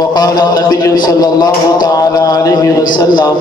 وقال النبي صلى الله تعالى عليه وسلم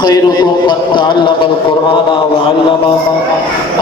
خيركم من تعلم القرآن وعلمه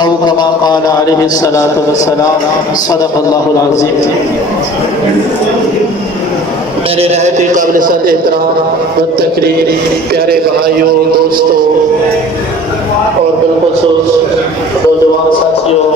أو كما قال عليه الصلاة والسلام صدق الله العظيم۔ میرے نہایت ہی قابل صد احترام و تقریر پیارے بھائیوں، دوستوں اور بالخصوص نوجوان ساتھیوں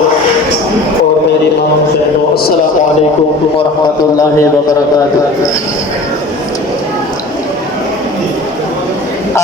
اور میری ماں بہنوں، السلام علیکم ورحمۃ اللہ وبرکاتہ۔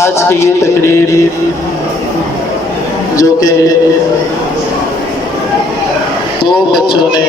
آج کی یہ تقریر جو کہ دو بچوں نے،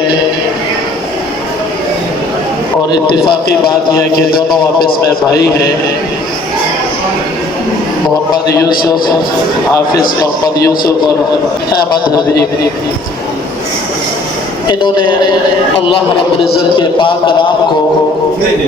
اور اتفاقی بات یہ ہے کہ دونوں آپس میں بھائی ہیں، محمد یوسف، حافظ محمد یوسف اور احمد حبیب، انہوں نے اللہ رب العزت کے پاک کلام کو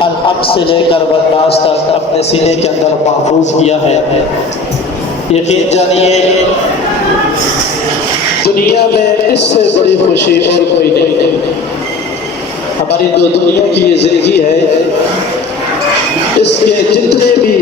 الحمد سے لے کر والناس تک اپنے سینے کے اندر محفوظ کیا ہے۔ یقین جانیے دنیا میں اس سے بڑی خوشی اور کوئی نہیں۔ ہماری جو دنیا کی یہ زندگی ہے، اس کے جتنے بھی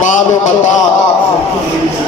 مال و متاع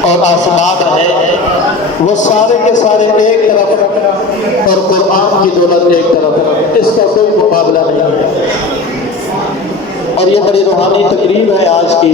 اور آسمان ہیں وہ سارے کے سارے ایک طرف اور قرآن کی دولت ایک طرف، اس کا کوئی مقابلہ نہیں ہے۔ اور یہ بڑی روحانی تقریب ہے آج کی۔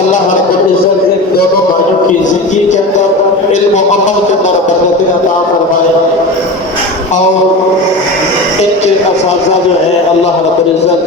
اللہ رب العزت ان دونوں بھائیوں کی زندگی کے اندر علم و عمل کے اندر برکت عطا فرمائے، اور ان کے اساتذہ جو ہے اللہ رب العزت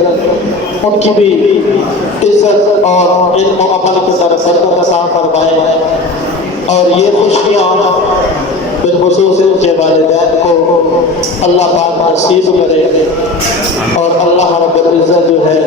ان کی بھی عزت اور علم و عمل کے اندر برکت عطا فرمائے، اور یہ خوشیاں بالخصوص ان کے والدین کو اللہ پاک نصیب کرے، اور اللہ رب العزت جو ہے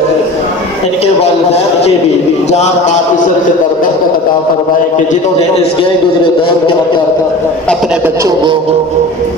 ان کے والدین کے بھی جان مال عزت کے اندر برکت عطا فرمائے کہ جنہوں نے اس گئے گزرے دور کے اندر اپنے بچوں کو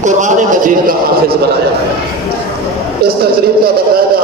قرآن مجید کا حافظ بنایا۔ اس تقریب کا باقاعدہ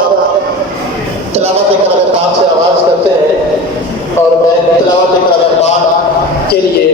تلاوت کلام پاک سے آغاز کرتے ہیں، اور میں تلاوت کلام پاک کے لیے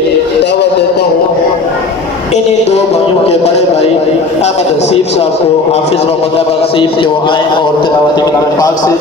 دعوت دیتا ہوں انہی دو بھائیوں کے بڑے بھائی احمد حسیب صاحب کو، حافظ محمد احمد حسیب کے وہ آئیں اور تلاوت کلام پاک سے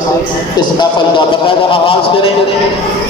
اس محفل کا باقاعدہ آغاز کریں۔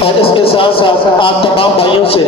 اور اس کے ساتھ ساتھ آپ تمام بھائیوں سے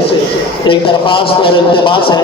ایک درخواست اور التماس ہے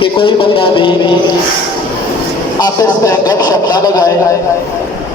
کہ کوئی بندہ بھی آپس میں گپ شپ نہ لگائے،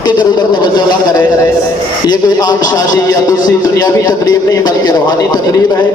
ادھر ادھر توجہ نہ کرے۔ یہ کوئی عام شادی یا دوسری دنیاوی تقریب نہیں بلکہ روحانی تقریب ہے۔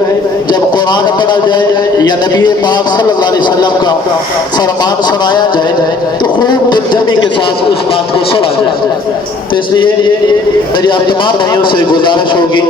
جب قرآن پڑھا جائے یا نبی پاک صلی اللہ علیہ وسلم کا فرمان سنایا جائے تو خوب دل جمعی کے ساتھ اس بات کو سنا جائے۔ تو اس لیے میری آپ تمام بھائیوں سے گزارش ہوگی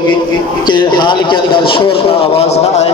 کہ حال کے اندر شور کا آواز نہ آئے،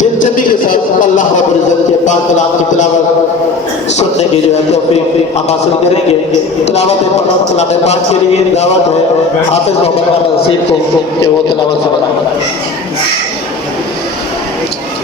دل جمعی کے ساتھ اللہ رب العزت کے پاک کلام کی تلاوت سننے کی جو ہے توفیق ہم حاصل کریں گے۔ تلاوت کلام پاک کے لیے دعوت ہے حافظ محمد احمد حسیب کو کہ وہ تلاوت سنائیں۔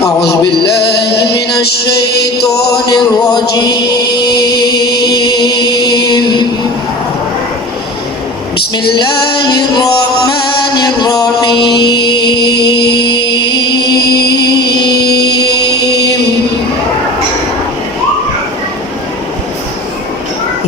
اعوذ باللہ من الشیطان الرجیم، بسم اللہ الرحمن الرحیم،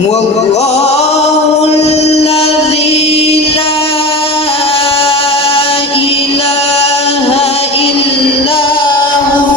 واللہ الذی لا الہ الا هو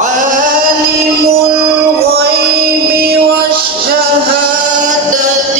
عالم الغیب والشہادۃ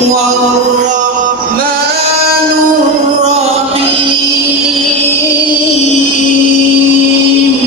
هو الرحمن الرحیم،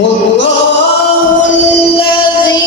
واللہ الذی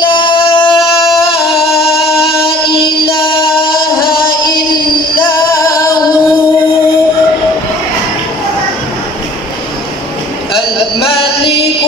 لا الہ الا هو الملك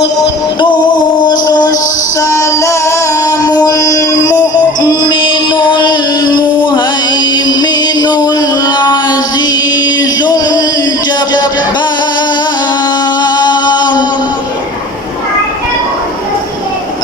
القدوس السلام المؤمن المهيمن العزيز الجبار،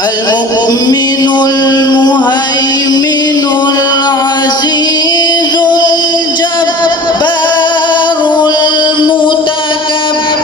المؤمن المهيمن العزيز الجبار المتكبر،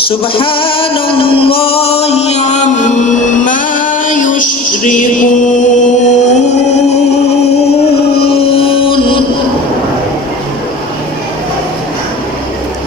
سبحان اللہ عما یشرکون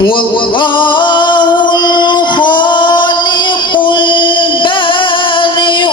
واللہ الخالق البارئ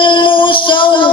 المصور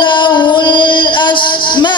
له الأسماء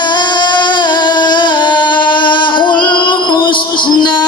الحسنى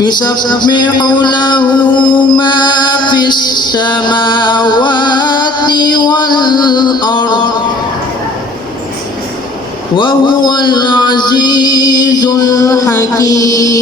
يسبح له ما في السماوات والأرض وهو العزيز الحكيم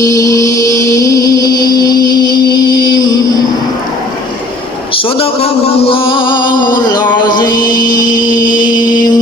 صدق الله العظيم.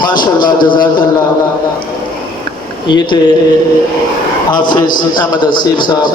ماشاءاللہ جزاک اللہ. یہ تھے حافظ احمد حسیب صاحب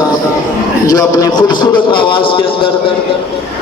جو اپنی خوبصورت آواز کے اندر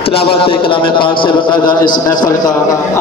تلاوت کلام پاک سے باقاعدہ اس محفل کا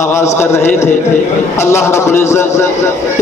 آغاز کر رہے تھے. اللہ رب العزت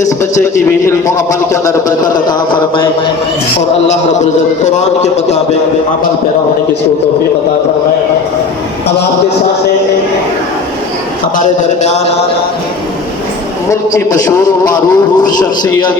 اس بچے کی بھی علم و عمل کے اندر برکت عطا فرمائے اور اللہ رب العزت قرآن کے مطابق عمل پیرا ہونے کی توفیق عطا فرمائے. اب آپ کے سامنے ہمارے درمیان ملک کی مشہور و معروف شخصیت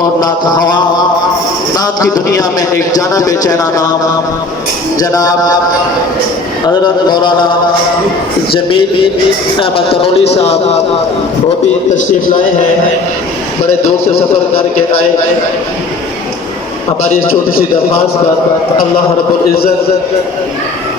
اور نعت خواں، نعت کی دنیا میں ایک جانا بے چینا نام جناب حضرت مولانا جمیل احمد تنولی صاحب وہ بھی تشریف لائے ہیں. بڑے دور سے سفر کر کے آئے. ہماری اس چھوٹی سی درخواست پر اللہ رب العزت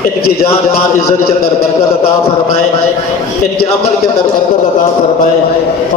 ان کی جان مال عزت کے اندر برکت عطا فرمائے، ان کے عمل کے اندر برکت عطا فرمائے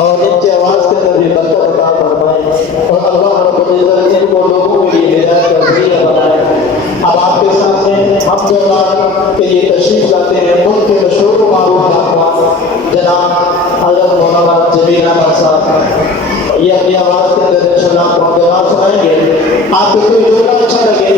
اور ان کی آواز کے اندر بھی برکت عطا فرمائے اور اللہ رب العزت ان کو لوگوں کے لیے ہدایت کا ذریعہ بنائے. اب آپ کے سامنے ہم جو کے لیے تشریف لاتے ہیں ملک کے مشہور و معروف افراد جناب حضرت مولانا جمیل احمد صاحب، یہ اپنی آواز کے اندر انشاءاللہ آپ کو آواز سنائیں گے. آپ کو کوئی جملہ اچھا لگے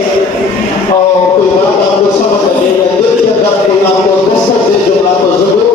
اور کوئی بات آپ کو سمجھ لگے یا دل کے اندر کوئی آپ کو دستک دے جملہ تو ضرور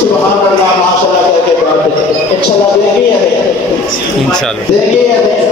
سبحان اللہ ماشاءاللہ کہہ کے بات ہے. انشاءاللہ دیں گے یا نہیں؟ انشاءاللہ دیں گے یا نہیں؟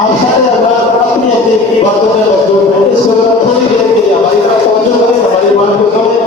آپ سارے حضرات اپنی اپنی باتوں میں مصروف ہیں. اس وقت تھوڑی دیر کے لیے ہماری طرف توجہ کریں، ہماری بات کو سنیں.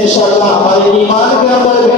انشاءاللہ ہمارے ایمان کے اندر بھی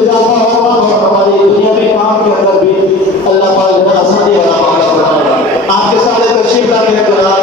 اضافہ ہوگا اور ہماری دنیا میں کام کے اندر بھی اللہ پاک آسانی اور آسانی فرمائے. آپ کے سارے تشریف لانے کے دوران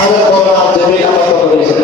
حضرت مولانا جمیل احمد تنولی صاحب.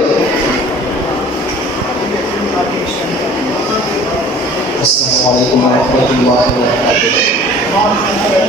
السلام علیکم ورحمۃ اللہ وبرکاتہ.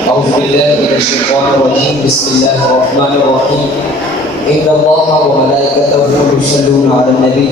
اعوذ باللہ من الشیطان الرجیم. بسم اللہ الرحمن الرحیم. ان اللہ وملائکتہ یصلون علی النبی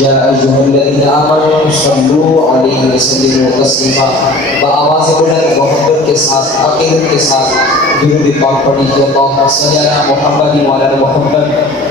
یا ایھا الذین آمنوا صلوا علیہ وسلموا تسلیما. بآواز بلند محبت کے ساتھ عقیدت کے ساتھ درود پاک پڑھیے. اللہم صلی علی محمد وعلی آل محمد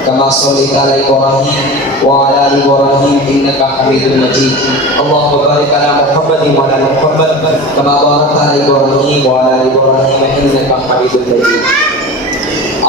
کما صلیت علی ابراہیم وعلی آل ابراہیم انک حمید مجید. اللہم بارک علی محمد وعلی آل محمد کما بارکت علی ابراہیم وعلی آل ابراہیم انک حمید مجید.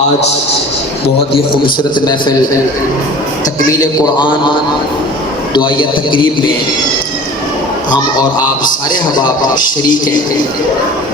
آج بہت ہی خوبصورت محفل تکمیل قرآن دعائیہ تقریب میں ہم اور آپ سارے احباب شریک ہیں.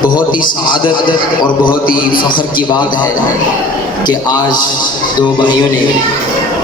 بہت ہی سعادت اور بہت ہی فخر کی بات ہے کہ آج دو بھائیوں نے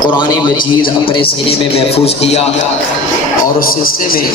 قرآن مجید اپنے سینے میں محفوظ کیا اور اس سلسلے میں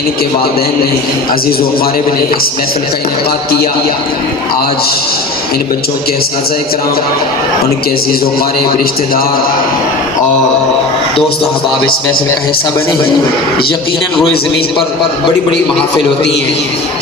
ان کے والدین نے عزیز و قارب نے اس محفل کا انعقاد کیا. آج ان بچوں کے اساتذہ کرام، ان کے عزیز و قارب رشتہ دار اور دوست و احباب اس محفل کا حصہ بنے ہیں. یقیناً روئے زمین پر بڑی بڑی محافل ہوتی ہیں،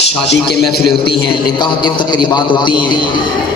شادی کے محفل ہوتی ہیں، نکاح کی تقریبات ہوتی ہیں.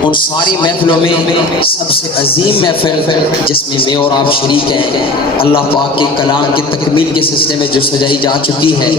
ان ساری محفلوں میں سب سے عظیم محفل جس میں میں اور آپ شریک ہیں، اللہ پاک کے کلام کی تکمیل کے سلسلے میں جو سجائی جا چکی ہے،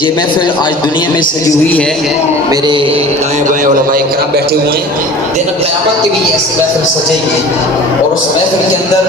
یہ محفل آج دنیا میں سجی ہوئی ہے. میرے دائیں بائیں علماء کرام بیٹھے ہوئے ہیں. دن قیامت کے بھی ایسی محفل سجے گی اور اس محفل کے اندر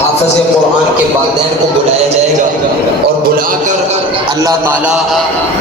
حافظ قرآن کے والدین کو بلایا جائے گا اور بلا کر اللہ تعالیٰ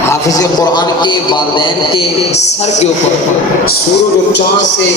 حافظ قرآن کے والدین کے سر کے اوپر سورج و چاند سے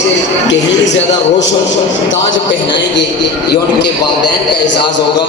کہیں زیادہ روشن تاج پہنائیں گے، یہ ان کے والدین کا اعزاز ہوگا۔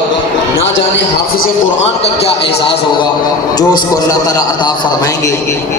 نہ جانے حافظ قرآن کا کیا اعزاز ہوگا جو اس کو اللہ تعالیٰ عطا فرمائیں گے۔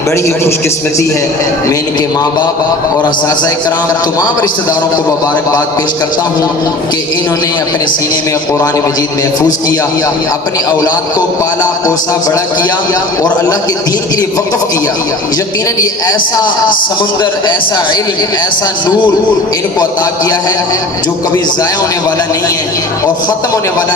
بڑی ہی خوش قسمتی ہے، میں ان کے ماں باپ اور اساتذہ کرام تمام رشتہ داروں کو مبارکباد پیش کرتا ہوں کہ انہوں نے اپنے سینے میں قرآن مجید محفوظ کیا، اپنی اولاد کو پالا پوسا بڑا کیا اور اللہ کے دین کے لیے وقف کیا۔ یقیناً یہ ایسا سمندر، ایسا علم، ایسا نور ان کو عطا کیا ہے جو کبھی ضائع ہونے والا نہیں ہے اور ختم ہونے والا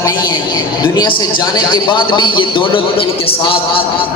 نہیں ہے۔ دنیا سے جانے کے بعد بھی یہ دولت ان کے ساتھ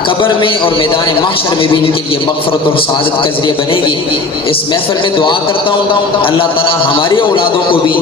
قبر میں اور میدان محشر میں بھی ان کے لیے مغفرت اور سعادت کا ذریعہ بنے گی۔ اس محفل میں دعا کرتا ہوں اللہ تعالیٰ ہماری اولادوں کو بھی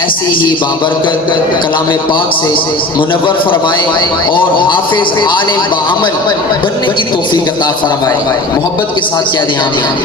ایسی ہی بابرکت کلام پاک سے منور فرمائے اور حافظ عالم بعمل بننے کی توفیق عطا فرمائے۔ محبت کے ساتھ کہہ دیں آمین۔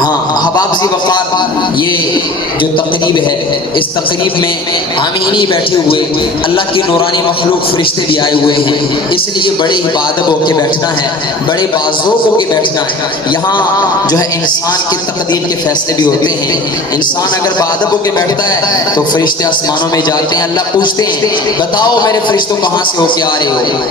ہاں احباب ذی وقار، یہ جو تقریب ہے اس تقریب میں ہم ہی نہیں بیٹھے ہوئے، اللہ کی نورانی مخلوق فرشتے بھی آئے ہوئے ہیں، اس لیے بڑے بادب ہو کے بیٹھنا ہے، بڑے بازوق ہو کے بیٹھنا ہے۔ یہاں جو ہے انسان کی تقدیر کے فیصلے بھی ہوتے ہیں۔ انسان اگر بادب ہو کے بیٹھتا ہے تو فرشتے آسمانوں میں جاتے ہیں، اللہ پوچھتے ہیں بتاؤ میرے فرشتوں کہاں سے ہو کے آ رہے ہو؟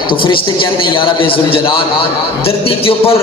تو فرشتے کہتے ہیں یا رب ذوالجلال، دھرتی کے اوپر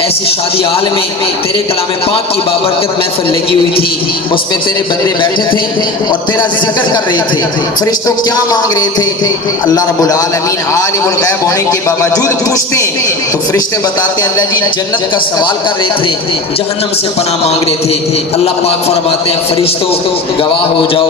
ایسی شادی حال میں تیرے کلام پاک کی بابرکت محفل لگی ہوئی تھی، اس میں تیرے بندے بیٹھے تھے اور تیرا ذکر کر رہے تھے، فرشتوں کیا مانگ رہے تھے؟ اللہ رب العالمین عالم الغیب ہونے کے باوجود پوچھتے ہیں تو فرشتے بتاتے ہیں اللہ جی جنت کا سوال کر رہے تھے، جہنم سے پناہ مانگ رہے تھے۔ اللہ پاک فرماتے ہیں فرشتوں گواہ ہو جاؤ،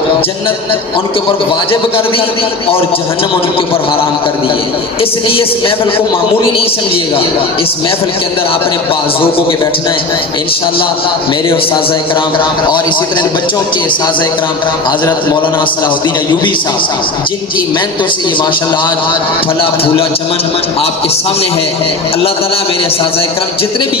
جنت ان کے اوپر واجب کر دی اور جہنم ان کے اوپر حرام کر دیے۔ اس لیے اس محفل کو معمولی نہیں سمجھیے گا، اس محفل کے اندر آپ نے بازوق ہو کے بیٹھنا ہے انشاءاللہ۔ میرے اساتذہ کرام اور اسی طرح بچوں کے اساتذہ کرام حضرت مولانا صلاح الدین ایوبی صاحب جن کی محنتوں سے یہ ماشاءاللہ آج پھلا پھولا چمن آپ کے سامنے ہے، اللہ تعالیٰ میرے اساتذہ کرام جتنے بھی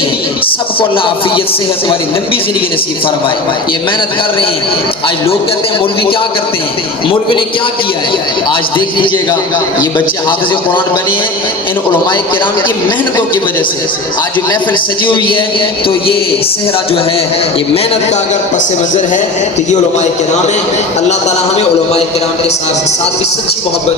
ہیں سب کو اللہ عافیت صحت والی لمبی زندگی نصیب فرمائے۔ یہ محنت کر رہے ہیں، آج لوگ کہتے ہیں مولوی کیا کرتے ہیں، مولوی نے کیا کیا ہے؟ آج دیکھ لیجئے گا یہ بچے حافظ قرآن بنے ہیں ان علماء کرام کی محنتوں کی وجہ سے۔ آج جو محفل سجی ہوئی ہے تو یہ صحرا جو ہے یہ محنت کا اگر پس منظر ہے تو یہ علماء کرام ہیں۔ اللہ تعالیٰ ہمیں علماء کرام کے ساتھ بھی سچی محبت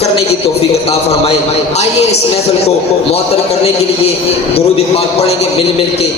کرنے کی توفیق عطا فرمائے۔ آئیے اس محفل کو معطر کرنے کے لیے درود پاک پڑھیں گے مل مل کے۔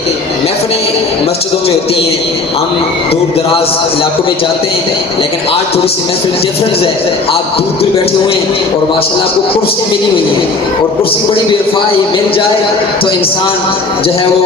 محفلیں مسجدوں میں ہوتی ہیں، ہم دور دراز علاقوں میں جاتے ہیں، لیکن آج تھوڑی سی محفل ڈفرنس ہے، آپ دور دور بیٹھے ہوئے ہیں اور ماشاءاللہ آپ کو کرسی ملی ہوئی ہے اور کرسی بڑی بے وفا ہے، یہ مل جائے تو انسان جو ہے وہ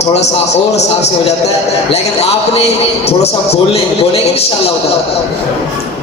تھوڑا سا اور صاف سے ہو جاتا ہے، لیکن آپ نے تھوڑا سا بولیں گے انشاءاللہ تعالیٰ،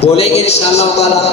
بولیں گے انشاءاللہ تعالیٰ،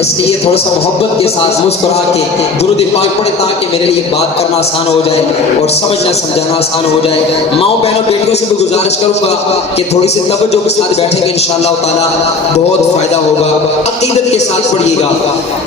اس لیے تھوڑا سا محبت کے ساتھ مسکرا کے درود پاک پڑھیں تاکہ میرے لیے بات کرنا آسان ہو جائے اور سمجھنا سمجھانا آسان ہو جائے۔ ماؤں بہنوں بیٹیوں سے بھی گزارش کروں گا کہ تھوڑی سی توجہ کے ساتھ بیٹھیں گے انشاءاللہ تعالیٰ، بہت فائدہ ہوگا۔ عقیدت کے ساتھ پڑھیے گا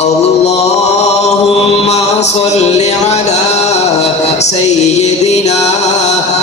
اللہم صلی علی سیدنا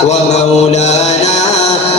و مولانا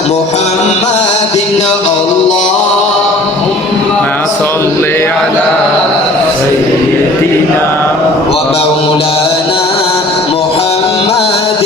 محمد اللهم صل على سيدنا ومولانا محمد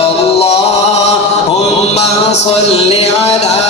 اللهم صل على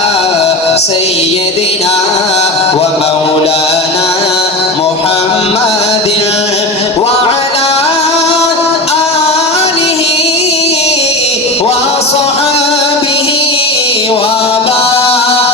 سيدنا ومولانا محمد وعلى آله وصحبه وبارك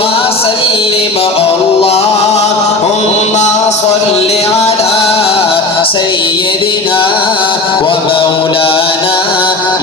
وسلم اللهم صل على سيدنا ومولانا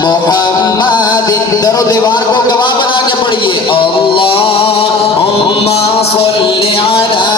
محمد۔ درود دیوار کو گواہ بنا کے پڑھیے اللہم صل علی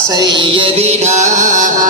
سیدنا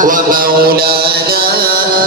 ومولانا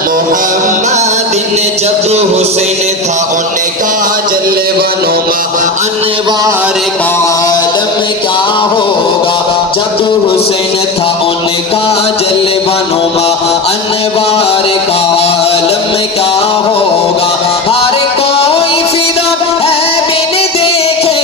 محمد۔ جب حسین تھا ان کا جلوہ نما انوار کا عالم کیا ہوگا؟ جب حسین تھا ان کا جلوہ نما انوار کا عالم کیا ہوگا؟ ہر کوئی فدا ہے بن دیکھے،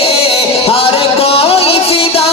ہر کوئی فدا،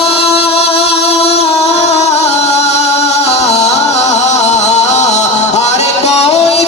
ہر کوئی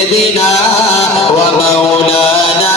سیدنا و مولانا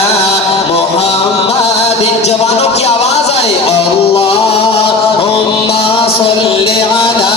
محمد. جوانوں کی آواز آئے اللہم صلی علی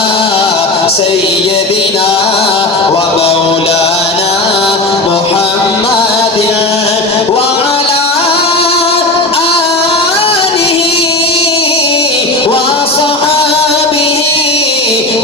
سیدنا و مولانا محمد وعلی آلہ وصحبہ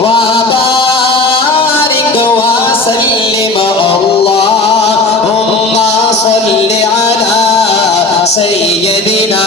وبارک وسلم. اللہم صلی علی سیدنا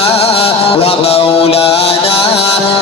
و مولانا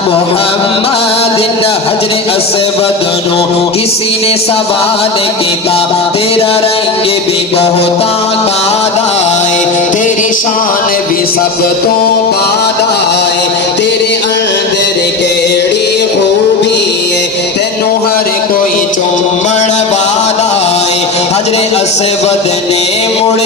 محمد. حجر اسود نو کسی نے سوال کیا تیرا رنگ بھی بہت کالا ہے تیری شان بھی سب تو بالا ہے تیرے اندر کیڑی خوبی ہے تینوں ہر کوئی چومن والا ہے. حجر اسود نے مڑ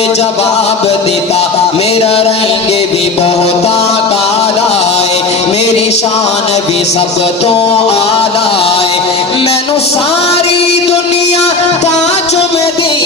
جواب دیتا میرا رنگ بھی بہت کالا ہے میری شان بھی سب تو آلہ ہے. مینو ساری دنیا تا چم دی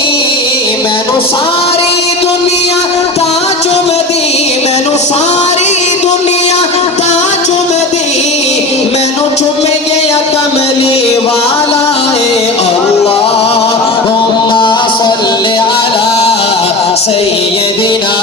مینو ساری دنیا تا چم دی مینو ساری دنیا تا چم دی مینو چم گیا کملی والا ہے. اللہم صلی علی سیدنا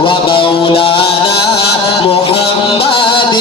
و مولانا محمد.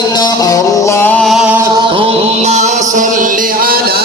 اللہم صلی علی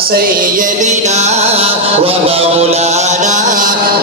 سیدنا و مولانا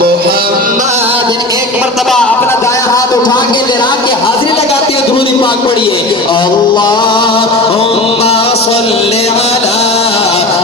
محمد. ایک مرتبہ اپنا دائیں ہاتھ اٹھا کے لہرا کے حاضری لگاتے ہوئے درود پاک پڑھیے اللہم صلی علی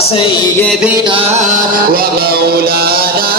سیدنا و مولانا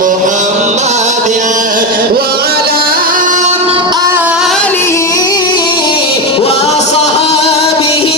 محمد وعلی آلہ وصحبہ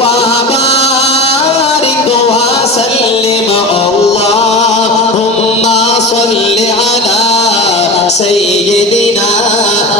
وبارک وسلم. اللہم صلی علی سیدنا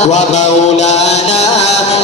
و مولانا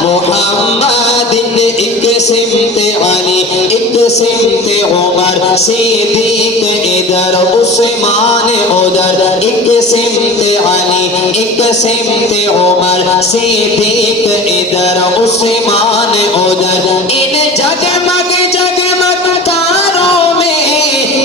محمد. ایک سمت علی ایک سمت عمر صدیق ادھر عثمان ادھر ایک سمت علی ایک سمت عمر صدیق ادھر عثمان ادھر. ان جگمگ جگمگ تاروں میں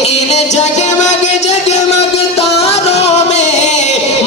ان جگمگ جگمگ تاروں میں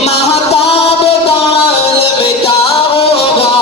مہتاب کا عالم کیا ہوگا.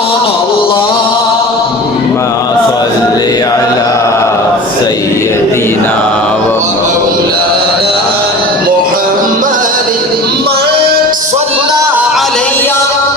اللہم صلی علی سیدنا و مولانا محمد. من صلی علی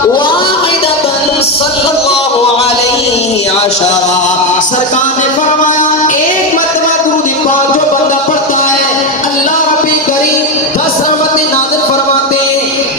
واحدۃ صلی اللہ علیہ عشرہ. سرکار نے فرمایا ایک مرتبہ درود پاک جو بندہ پڑھتا ہے اللہ رب کریم 10 رحمتیں نازل فرماتے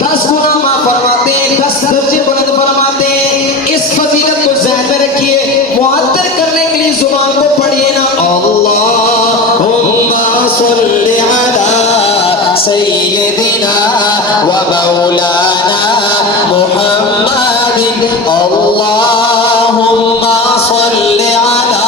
10 گناہ معاف فرماتے 10 درجے بلند فرماتے. اس فضیلت کو ذہن میں رکھیے معطر کرنے کے لیے زبان کو پڑھیے نا اللہم صلی علی سیدنا و مولانا محمد. اللہم صلی علی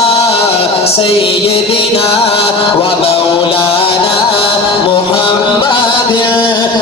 سیدنا و مولانا محمد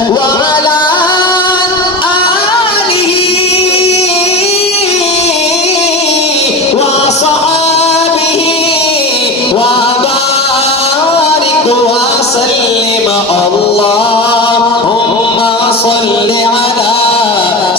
وعلی آلہ وصحبہ وبارک وسلم. اللہم صلی علی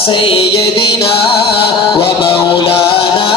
سیدنا و مولانا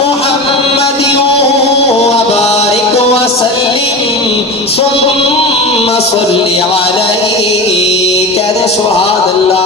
محمد وبارک وسلم ثم صلی علیہ. کہہ دے سبحان اللہ.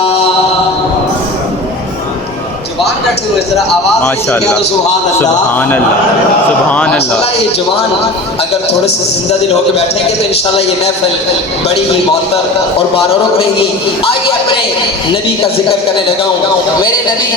جوان بیٹھے ہوئے ذرا آواز ماشاءاللہ سبحان اللہ سبحان اللہ سبحان اللہ. ماشاءاللہ یہ جوان اگر تھوڑے سے زندہ دل ہو کے بیٹھیں گے تو انشاءاللہ یہ محفل بڑی ہی معطر اور بارورق رہے گی. آئیے اپنے نبی کا ذکر کرنے لگا ہوں. میرے نبی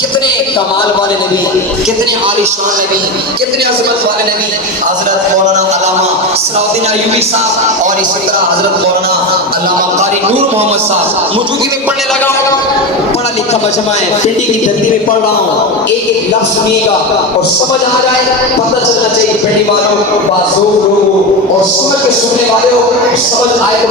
کتنے کمال والے نبی کتنے عالی شان نبی کتنے عظمت والے نبی. حضرت مولانا علامہ صلاح الدین ایوبی صاحب اور اسی طرح حضرت مولانا علامہ قاری نور محمد صاحب موجودگی میں پڑھنے لگا ہوں، پڑھا لکھا مجمع ہے، پنڈی کی دھرتی میں پڑھ رہا ہوں، ایک ایک لفظ سنیے گا اور سمجھ آ جائے، پتہ چلنا چاہیے پنڈی والوں بازور لوگوں اور سن کے سننے والے ہو سمجھ آئے تو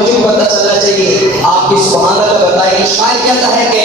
مجھے پتہ چلنا چاہیے آپ کی سبحان اللہ بتائیں۔ شاعر کہتا ہے کہ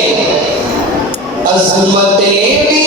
عظمتیں بھی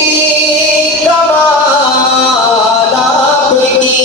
کمال آپ کی،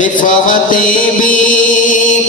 رفعتیں بھی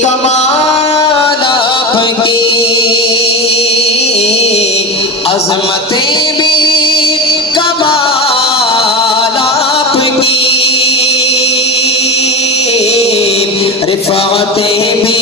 کمال آپ کی، عظمتیں بھی کمال آپ کی، رفعتیں بھی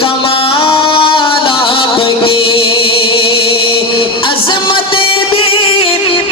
کمال آپ کی، عظمتیں بھی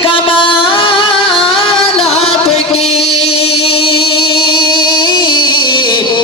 کمال آپ کی،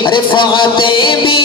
رفعتیں بھی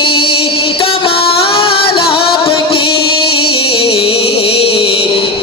کمال آپ کی،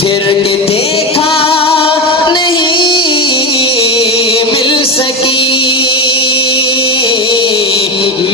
پھر کے دیکھا نہیں مل سکی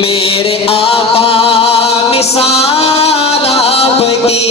میرے آقا مثال آپ کی،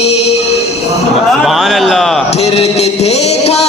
سبحان اللہ. پھر کے دیکھا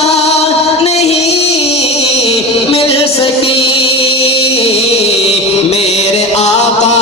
نہیں مل سکی میرے آقا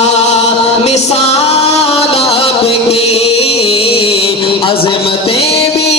مثال آپ کی، عظمتیں بھی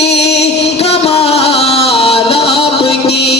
کمال آپ کی،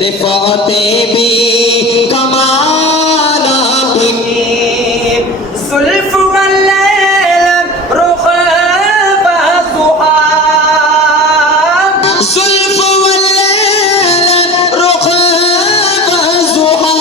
رفعتیں بھی کمال آپ کی، زلف واللیل رخ بازوہا، زلف واللیل رخ بازوہا،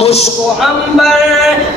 مشک و عنبر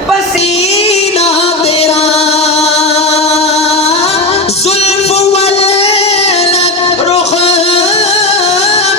پسینہ تیرا، زلف واللیل رخ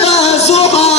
بازوہا،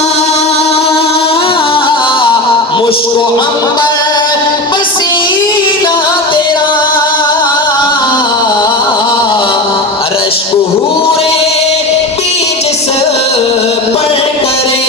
مشک و عنبر پسینہ تیرا، رشک حورے بھی جس پر کرے،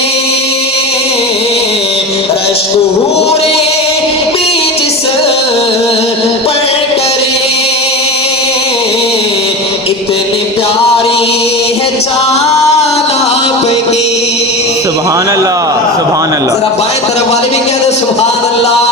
رشک حورے بھی جس پر کرے، اتنی پیاری ہے چال آپ کی. سبحان اللہ. سبحان اللہ. ذرا بائیں طرف والے بھی کہہ دے سبحان اللہ.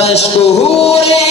رشک حورے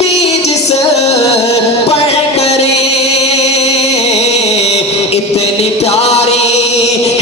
بھی جس پر کرے، اتنی پیاری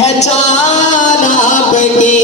ہے چال آپ کی،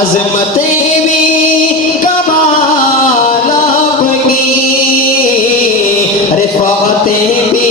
عظمتیں بھی کمال آپ کی، رفعتیں بھی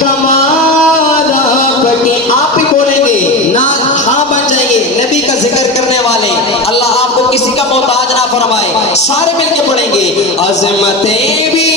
کمال آپ کی. آپ بھی بولیں گے نہ ہاں بن جائیں گے نبی کا ذکر کرنے والے، اللہ آپ کو کسی کا محتاج نہ فرمائے. سارے مل کے پڑھیں گے عظمتیں بھی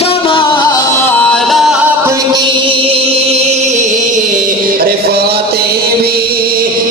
کمال آپ کی، رفعتیں بھی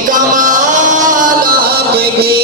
کمال آپ کی،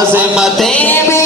عظمتیں بھی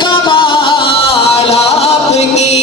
کمال آپ کی،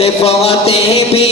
رفعتیں بھی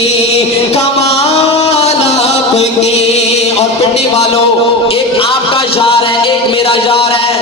کمال آپ کی. اور پنڈی والوں ایک آپ کا یار ہے ایک میرا یار ہے،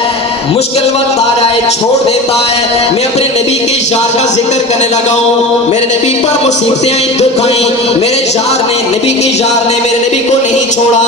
مشکل وقت آ رہا ہے چھوڑ دیتا ہے، میں اپنے نبی کے یار کا ذکر کرنے لگا ہوں. میرے نبی پر مصیبتیں آئیں دکھ آئیں، میرے یار نے نبی کے یار نے میرے نبی کو نہیں چھوڑا.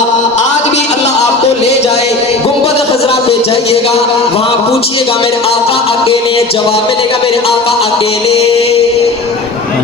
آج بھی اللہ آپ کو لے جائے گنبد خضرا پہ جائیے گا، وہاں پوچھئے گا میرے آقا اکیلے، جواب ملے گا میرے آقا اکیلے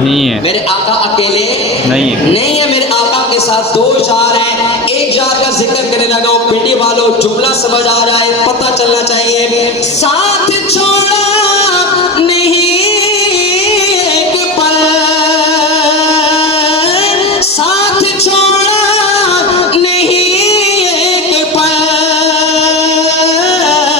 نہیں ہے. میرے آقا اکیلے نہیں ہے. نہیں ہے، میرے آقا کے ساتھ دو یار ہیں. ایک یار کا ذکر کرنے لگا ہوں، پنڈی والوں جملہ سمجھ آ جائے پتہ چلنا چاہیے. ساتھ چھوڑا نہیں ایک پل، ساتھ چھوڑا نہیں ایک پل،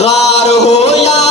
غار ہو یا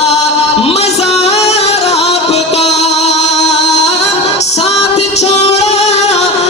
مزار آپ کا، ساتھ چھوڑا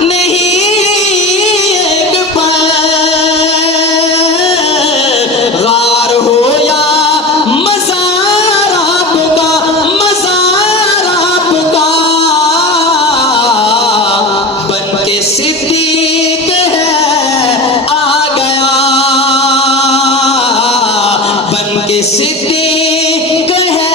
نہیں ایک پل، غار ہو یا مزار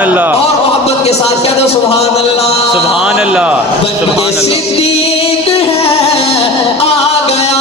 اللہ اور محبت کے ساتھ کہہ دو سبحان اللہ سبحان اللہ بن کے سبحان اللہ صدیق ہے آ گیا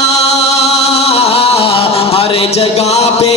ہر جگہ پہ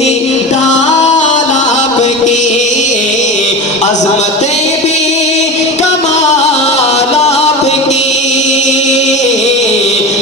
ہی ڈال آپ کی عظمتیں بھی کمال آپ کی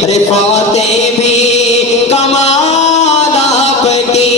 رفعتیں بھی کمال آپ کی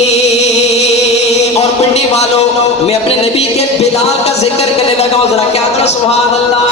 اور پنڈی والوں میں اپنے نبی کے بلال کا ذکر کرنے لگا ہوں ذرا کیا کرو سبحان اللہ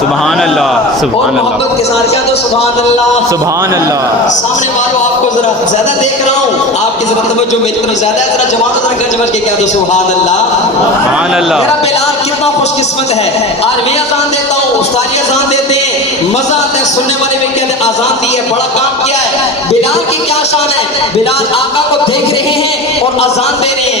سبحان اللہ اور سبحان اللہ محبت کے ساتھ کیا دو سبحان اللہ سبحان اللہ سامنے والوں آپ کو ذرا زیادہ دیکھ رہا ہوں آپ کی زبان توجہ میری طرف زیادہ ہے ذرا جوان ذرا گرج بج کے کیا دو سبحان اللہ سبحان اللہ میرا بلال کتنا خوش قسمت ہے آج میں اذان دیتا ہوں استاد اذان دیتے ہیں مزہ آتا ہے سننے والے میں کہتے ہیں اذان دی ہے بڑا کام کیا ہے بلال کی کیا شان ہے بلال آقا کو دیکھ رہے ہیں اور اذان دے رہے ہیں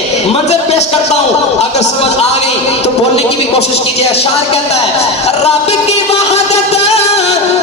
منظر پیش کرتا ہوں اگر سمجھ آ گئی تو بولنے کی بھی کوشش کیجیے شاعر کہتا ہے رب کی وحدت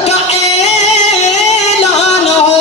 کا اعلان ہو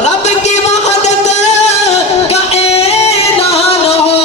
رب کی وحدت کا اعلان ہو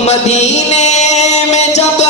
مدینے میں جب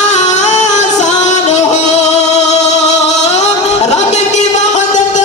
آسان ہو رب کی وحدت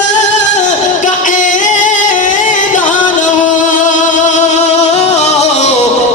کا اعلان ہو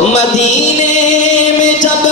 مدینے میں جب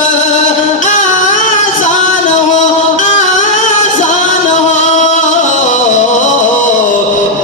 آسان ہو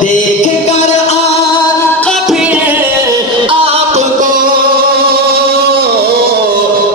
دیکھ کر آقا پھر آپ کو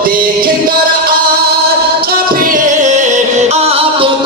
دیکھ کر آقا پھر آپ کو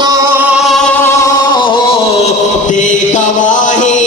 دیکھا واہی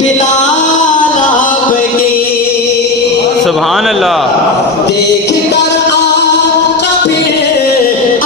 بلال آپ کی سبحان اللہ دیکھ کر آقا پھر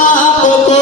آپ کو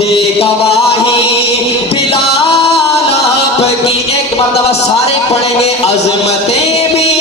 دیکھا واہی بلال آپ کی ایک مرتبہ سارے پڑھیں گے عظمتیں بھی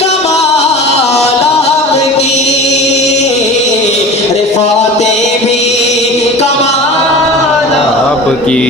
کمال آپ کی رفعتیں بھی کمال آپ کی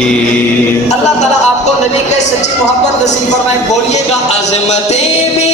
اللہ تعالیٰ آپ کو نبی کے سچی محبت نصیب فرمائے بولیے گا عظمتیں بھی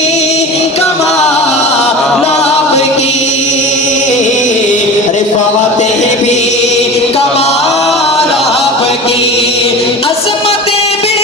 کمال آپ کی رفعتیں بھی کمال آپ کی عظمتیں بھی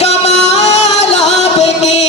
کمال آپ کی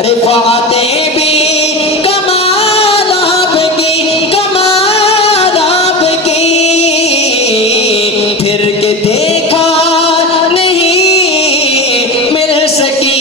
رفعتیں بھی کمال آپ کی کمال آپ کی پھر کے دیکھا نہیں مل سکی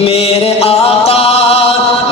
میرے آقا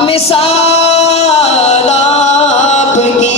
مثال آپ کی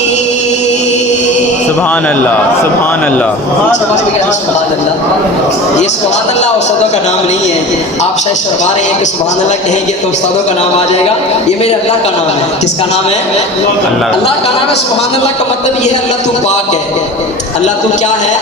سبحان اللہ سبحان اللہ سبحان اللہ یہ سبحان اللہ استادوں کا نام نہیں ہے آپ شاید شرما رہے ہیں کہ سبحان اللہ کہیں گے تو استادوں کا نام آ جائے گا یہ میرے اللہ کا نام ہے کس کا نام ہے اللہ کا نام ہے سبحان اللہ کا مطلب یہ ہے اللہ تو پاک ہے اللہ تو کیا ہے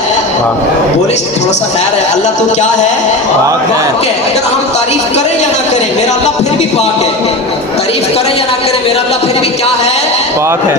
بولے سے تھوڑا سا خیر ہے اللہ تو کیا ہے پاک ہے اگر ہم تعریف کریں یا نہ کریں میرا اللہ پھر بھی پاک ہے تعریف کریں یا نہ کریں میرا اللہ پھر بھی کیا ہے پاک ہے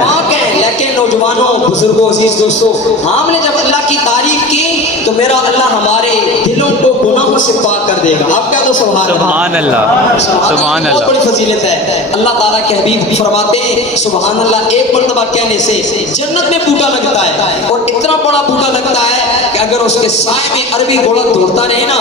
لیکن نوجوانوں بزرگوں عزیز دوستوں ہم نے جب اللہ کی تعریف کی تو میرا اللہ ہمارے دلوں کو گناہوں سے پاک کر دے گا آپ کیا تو سبحان اللہ سبحان بہت بڑی اللہ فضیلت ہے اللہ تعالیٰ کے حبیب فرماتے ہیں سبحان اللہ ایک مرتبہ کہنے سے جنت میں بوٹا لگتا ہے اور اتنا بڑا بوٹا لگتا ہے کہ اگر اس کے سائے میں عربی گھوڑا دوڑتا رہے نا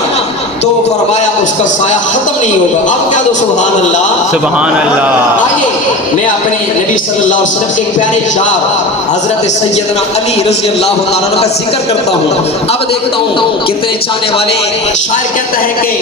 تو فرمایا اس کا سایہ ختم نہیں ہوگا آپ کیا دو سبحان اللہ سبحان اللہ آئیے میں اپنے نبی صلی اللہ علیہ وسلم کے ایک پیارے یار حضرت سیدنا علی رضی اللہ تعالیٰ عنہ کا ذکر کرتا ہوں اب دیکھتا ہوں کتنے چاہنے والے شاعر کہتا ہے کہ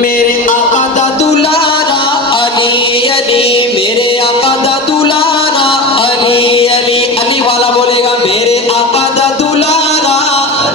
میرے آقا دا دلارا علی علی میرے آقا دا دلارا علی علی علی والا بولے گا میرے آقا دا دلارا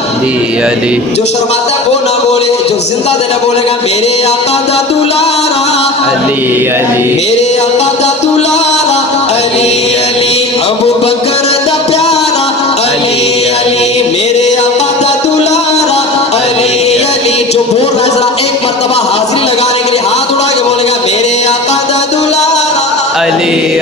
علی علی جو شرماتا ہے وہ نہ بولے جو زندہ دینا بولے گا میرے آقا دا دلارا علی علی میرے آقا دا دلارا علی علی ابو بکر دا پیارا علی علی میرے آقا دا دلارا علی علی جو بول رہا ہے ذرا ایک مرتبہ حاضری لگانے کے لیے ہاتھ اڑا کے بولے گا میرے آقا دا دلارا علی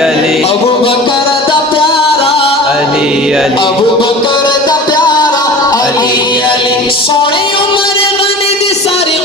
علی ابو بکر دا پیارا علی علی ابو بکر دا پیارا علی علی سونے عمر غنی دی ساری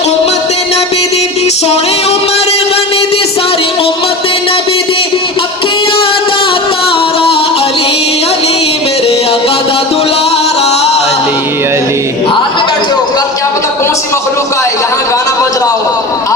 سونے عمر غنی دی ساری امت نبی دی اکھیاں دا تارا علی علی میرے آقا دا دلارا علی علی آج بھی بیٹھے ہو، کل کیا پتا کون سی مخلوق آئے، یہاں گانا بج رہا ہو،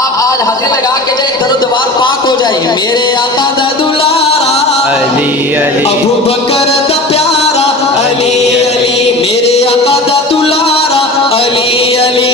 آپ آج حاضری لگا کے جائیں، در و دیوار پاک ہو جائے. میرے آقا دا دلارا علی علی ابو بکر دا پیارا علی علی میرے آقا دا دلارا علی علی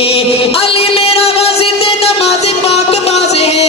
علی میرا غازی تے نماز پاک باز ہے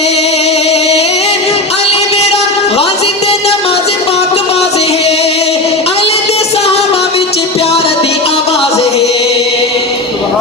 علی میرا غازی تے نماز پاک باز ہے علی دے صحابہ وچ پیار دی آواز ہے.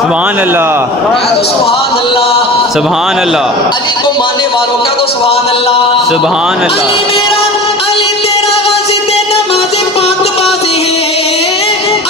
سبحان اللہ کہہ دو سبحان اللہ. سبحان اللہ علی کو ماننے والوں کہہ دو سبحان اللہ. سبحان علی اللہ میرا علی تیرا غازی تے نماز پاک باز ہے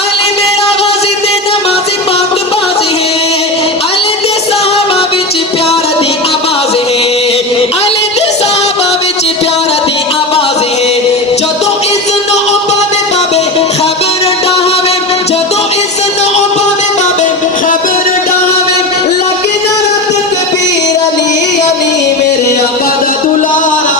علی میرا غازی تے نماز پاک باز ہے علی دے صحابہ وچ پیار دی آواز ہے علی دے صحابہ وچ پیار دی آواز ہے. جدوں اذن او پاوے بابے خبر ڈاوے جدوں اذن او پاوے بابے خبر ڈاوے لگے نعرہ تکبیر علی علی میرے آقا دا دلارا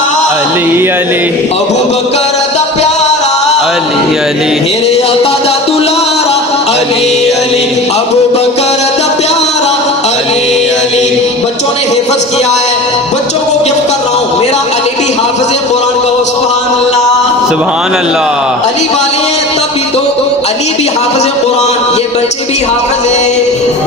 علی علی ابو بکر دا پیارا علی علی میرے آقا دا دلارا علی علی ابو بکر دا پیارا علی علی. بچوں نے حفظ کیا ہے، بچوں کو گفٹ کر رہا ہوں، میرا علی بھی حافظ قرآن کہو سبحان اللہ. سبحان اللہ علی والے ہیں تب بھی تو علی بھی حافظ قرآن، یہ بچے بھی حافظ ہیں،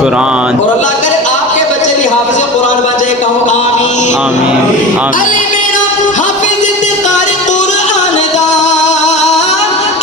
قرآن اور اللہ کرے آپ کے بچے بھی حافظ قرآن بن جائے. کہو آمین آمین آمین علی میرا حافظ تے قاری قرآن دا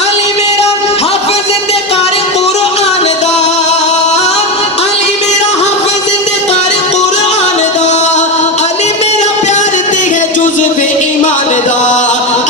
علی میرا حافظ تے قاری قرآن دا علی میرا حافظ تے قاری قرآن دا علی میرا پیار تے ہے جزو ایمان دا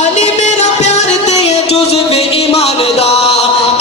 علی میرا پیار تے ہے جزو ایمان دا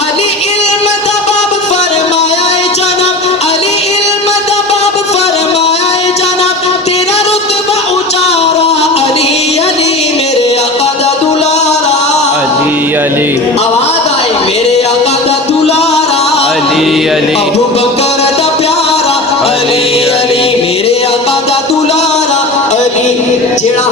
علی علم دا باب فرمایا ہے جناب علی علم دا باب فرمایا ہے جناب تیرا رتبہ اچارا علی علی میرے آقا دا دلارا علی علی آواز آئی میرے آقا دا دلارا علی علی ابو بکر دا پیارا علی علی میرے آقا دا دلارا علی. جیڑا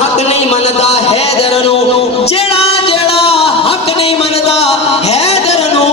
حق نہیں مندا حیدر نو جیڑا جیڑا حق نہیں مندا حیدر نو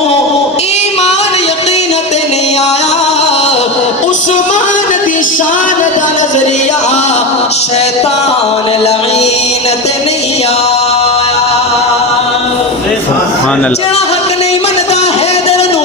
ایمان یقین تے نہیں آیا عثمان دی شان دا نظریہ شیطان لعین تے نہیں آیا. سبحان اللہ جڑا حق نہیں مندا حیدر نو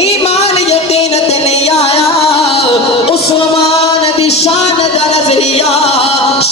ایمان یقین تے نہیں آیا عثمان دی شان دا نظریہ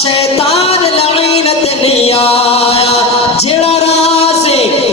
شیطان لعین تے نہیں آیا. جڑا راز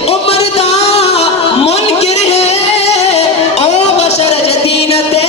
عمر دا منکر ہے او بشر جدین تے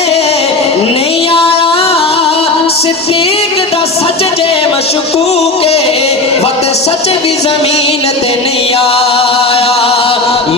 نہیں آیا. صدیق دا سچ جے مشکوک ہے وقت سچ بھی زمین تے نہیں آیا.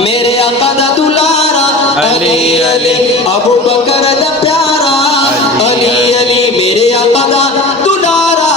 میرے آقا دا دلارا علی علی ابو بکر دا پیارا علی علی میرے آقا دا دلارا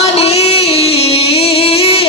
علی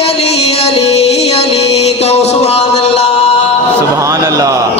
علی علی علی کہو سبحان اللہ. سبحان اللہ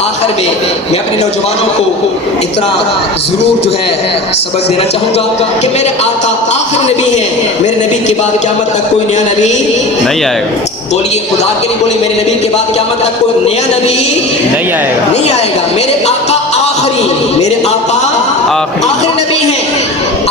آخر میں میں اپنے نوجوانوں کو اتنا ضرور جو ہے سبق دینا چاہوں گا کہ میرے آقا آخر نبی ہیں. میرے نبی کے بعد قیامت تک کوئی نیا نبی نہیں آئے گا بولیے خدا کے لیے بولیے میرے نبی کے بعد قیامت تک کوئی نیا نبی نہیں آئے گا نہیں آئے گا. میرے آقا آخری میرے آقا آخری نبی ہیں.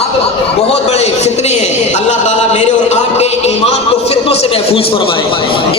اب بہت بڑے فتنے ہیں، اللہ تعالیٰ میرے اور آپ کے ایمان کو فتنوں سے محفوظ فرمائے.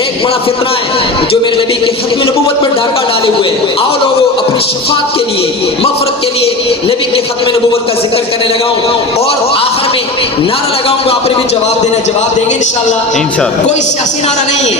ایک بڑا فتنہ ہے جو میرے نبی کے ختم نبوت پر ڈاکہ ڈالے ہوئے ہیں. آؤ لوگوں اپنی شفاعت کے لیے مغفرت کے لیے نبی کے ختم نبوت کا ذکر کرنے لگاؤں اور آخر میں نعرہ لگاؤں گا. آپ نے بھی جواب دینا، جواب دیں گے انشاءاللہ. کوئی سیاسی نعرہ نہیں ہے.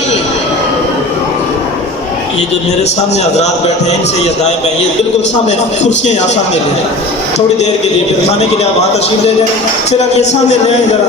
یہ جو میرے سامنے حضرات بیٹھے ہیں ان سے یہ دائیں بائیں یہ بالکل سامنے کرسیاں یہاں سامنے لے ہیں تھوڑی دیر کے لیے، پھر کھانے کے لیے آپ وہاں تشریف لے جائیں. پھر آپ یہ سامنے لے آئیں. ذرا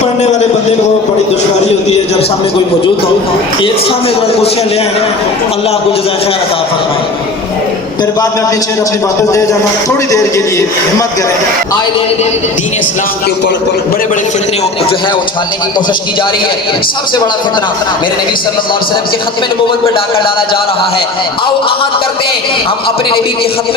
پڑھنے والے بندے کو بڑی دشواری ہوتی ہے جب سامنے کوئی موجود ہو. ایک سامنے ذرا کرسیاں لے آئیں. اللہ آپ کو جزائے خیر عطا فرمائے. پھر بعد میں اپنی چیز اپنی واپس دے جانا. تھوڑی دیر کے لیے ہمت کریں. آئے دن دین اسلام کے اوپر بڑے بڑے فتنے جو ہے اچھالنے کی کوشش کی جا رہی ہے. سب سے بڑا فتنہ میرے نبی صلی اللہ علیہ وسلم کے ختم نبوت پہ ڈاکہ ڈالا جا رہا ہے. آؤ عہد کرتے ہیں ہم اپنے نبی کے ختم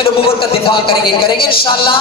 نبوت کا دفاع کریں گے انشاءاللہ.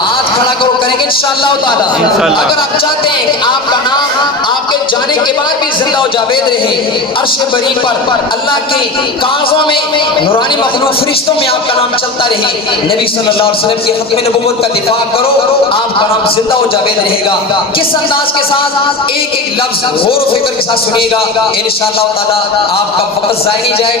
ہاتھ کھڑا کرو کریں گے انشاءاللہ تعالی. اگر آپ چاہتے ہیں کہ آپ کا نام آپ کے جانے کے بعد بھی زندہ و جاوید رہے عرش بری پر اللہ کے کاغذوں میں نورانی مخلوق فرشتوں میں آپ کا نام چلتا رہے, نبی صلی اللہ علیہ وسلم کی ختم نبوت کا دفاع کرو, آپ کا نام زندہ و جاوید رہے گا. کس انداز کے ساتھ ایک ایک لفظ غور و فکر کے ساتھ سنیے گا انشاءاللہ تعالی. آپ کا وقت ضائع نہیں جائے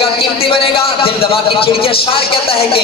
گا, قیمتی بنے گا. دل دبا کی کھڑکیاں. شاعر کہتا ہے کہ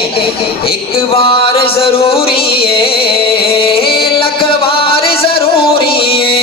ایک بار ضروری ہے لکھ بار ضروری ہے,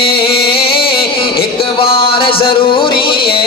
ایک بار ضروری ہے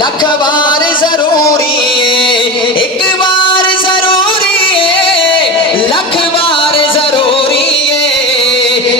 لکھ بار ضروری ہے, ایک بار ضروری ہے لکھ بار ضروری ہے,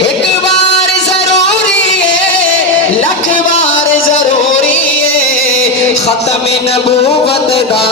ایک بار ضروری ہے لکھ بار ضروری ہے. ختم نبوت دا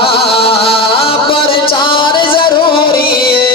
پرچار ضروری ہے.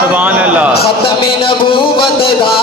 سبحان اللہ. ختم نبوت دا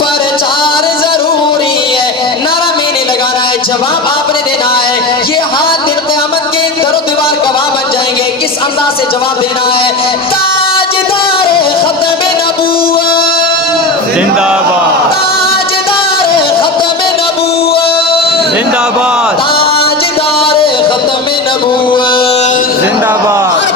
پرچار ضروری ہے. نعرہ میں نے لگانا ہے, جواب آپ نے دینا ہے. یہ ہاتھ دن قیامت کے در و دیوار گواہ بن جائیں گے. کس انداز سے جواب دینا ہے؟ تاجدار ختم نبوت زندہ باد. تاجدار ختم نبوت زندہ باد. تاجدار ختم نبوت. زندہ باد. ہر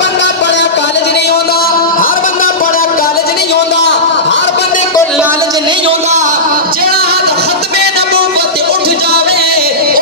بندہ پڑھا کالج نہیں ہوتا, ہر بندہ پڑھا کالج نہیں ہوتا, ہر بندے کو لالچ نہیں ہوتا. جڑا ہاتھ ختم نبوت اٹھ جاوے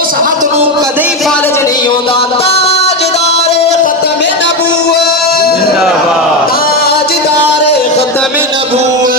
اس ہاتھ نو کدی فالج نہیں ہوتا. تاجدار ختم نبوت زندہ باد. تاجدار ختم نبوت.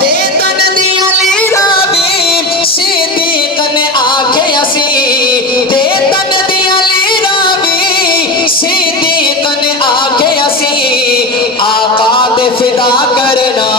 دے تن دی علی راوی صدیق نے آکھے اسی, دے تن دی علی راوی صدیق نے آکھے اسی. آقا دے فدا کرنا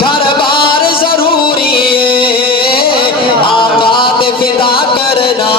گھر بار ضروری ہے, آقا دے فدا کرنا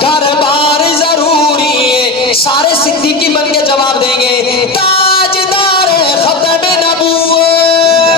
گھر بار ضروری ہے. سارے صدیقی بن کے جواب دیں گے. تاجدار ختم نبوت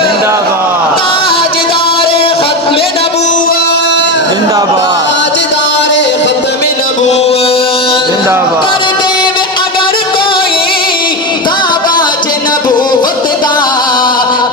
زندہ باد. تاجدار ختم نبوت زندہ باد. تاجدار ختم نبوت. زندہ باد. کر دے وے اگر کوئی دعویٰ چ نبوت دا,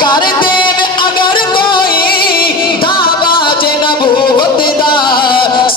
کر دے وے اگر کوئی دعویٰ چ نبوت دا.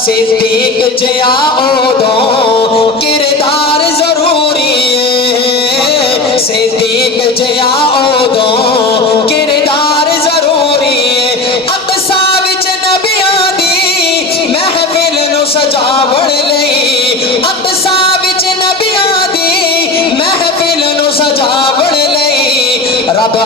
صدیق جیا اودوں کردار ضروری ہے, صدیق جیا اودوں کردار ضروری ہے. اقصا وچ نبیاں دی محفل نو سجاوڑ لئی, اقصا وچ نبیاں دی محفل نو سجاوڑ لئی. رب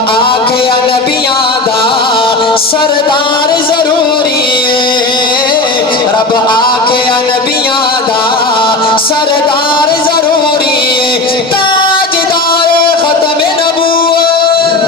آکھیا نبیاں دا سردار ضروری ہے, رب آکھیا نبیاں دا سردار ضروری ہے. تاجدار ختم نبوت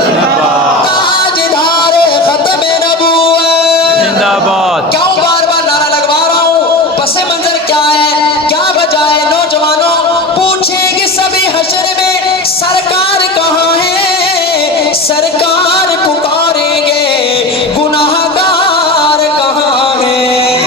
تاجدار ختم نبوت. زندہ باد. کیوں بار بار نعرہ لگوا رہا ہوں؟ پس منظر کیا ہے, کیا وجہ ہے؟ نوجوانوں پوچھیں گے سبھی حشر میں سرکار کہاں ہے, سرکار پکاریں گے گناہگار کہاں ہے.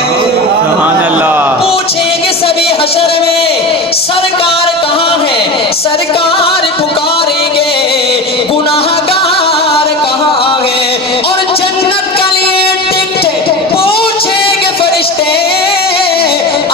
سبحان اللہ. پوچھیں گے سبھی حشر میں سرکار کہاں ہے, سرکار پکاریں گے گناہگار کہاں ہے. اور جنت کے لیے ٹکٹ پوچھیں گے فرشتے,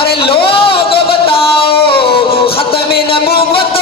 ارے لوگ بتاؤ ختم نبوت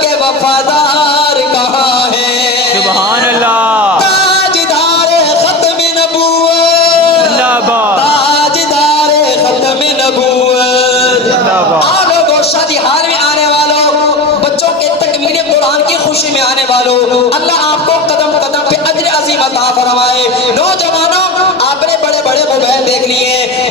کے وفادار کہاں ہے. سبحان اللہ. تاجدار ختم نبوت زندہ باد. تاجدار ختم نبوت. زندہ باد. آؤ لوگوں, شادی ہال میں آنے والوں, بچوں کے تکمیل قرآن کی خوشی میں آنے والوں, اللہ آپ کو قدم قدم پہ اجر عظیم عطا فرمائے. نوجوانوں آپ نے بڑے بڑے موبائل دیکھ لیے,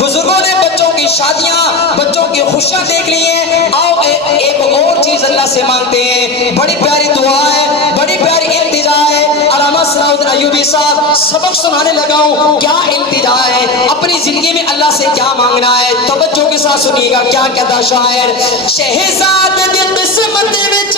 بزرگوں نے بچوں کی شادیاں بچوں کی خوشیاں دیکھ لی ہیں. آؤ ایک اور چیز اللہ سے مانگتے ہیں. بڑی پیاری دعا ہے, بڑی پیاری التجا ہے. علامہ صلاح الدین ایوبی صاحب سبق سنانے لگا ہوں، کیا التجا ہے، اپنی زندگی میں اللہ سے کیا مانگنا ہے. توجہ کے ساتھ سنیے گا کیا کہتا شاعر. شہزاد دی قسمت وچ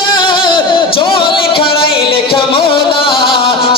جو لکھنا ہی لکھ مولا،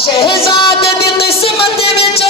شہزاد دی قسمت وچ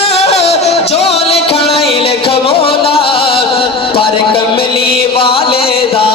جو لکھنا ہی لکھ مولا، پر کملی والے دا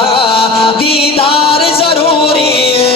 دیدار ضروری ہے،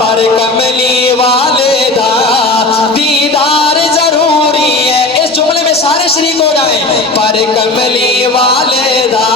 پر کملی والے دا دیدار ضروری ہے. اس جملے میں سارے شریک ہو جائیں. پر کملی والے دا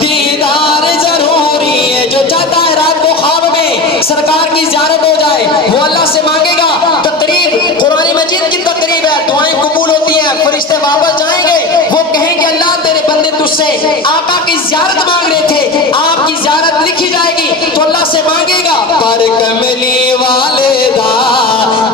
دیدار ضروری ہے. جو چاہتا ہے رات کو خواب میں سرکار کی زیارت ہو جائے وہ اللہ سے مانگے گا. تقریب قرآن مجید کی تقریب ہے، دعائیں قبول ہوتی ہیں، فرشتے واپس جائیں گے، وہ کہیں گے اللہ تیرے بندے تجھ سے آقا کی زیارت مانگ رہے تھے، آپ کی زیارت لکھی جائے گی تو اللہ سے مانگے گا. پر کملی والے دا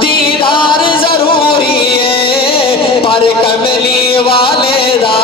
دیدار ضروری ہے، پر کملی والے دا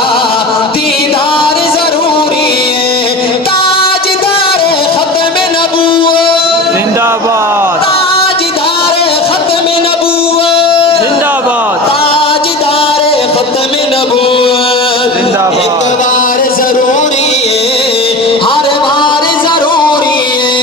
دیدار ضروری ہے. تاجدار ختم نبوت زندہ باد، تاجدار ختم نبوت، زندہ باد، تاجدار ختم نبوت. زندہ باد. ایک بار ضروری ہے، ہر بار ضروری ہے،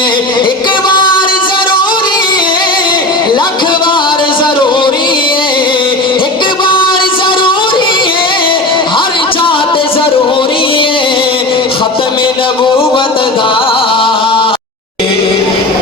ایک بار ضروری ہے، لکھ بار ضروری ہے، ایک بار ضروری ہے، ہر جات ضروری ہے. ختم نبوت دا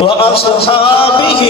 وأصحابه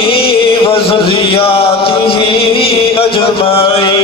وذرياته أجمعين.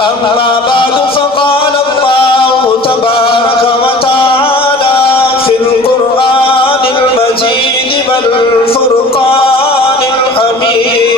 أما بعد فقال الله تبارك وتعالى في القرآن المجيد والفرقان الحميد.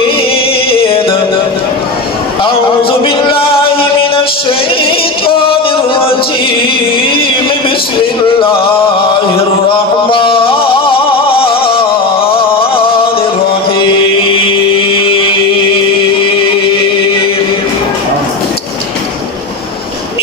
أعوذ بالله من الشيطان الرجيم. بسم الله الرحمن الرحيم.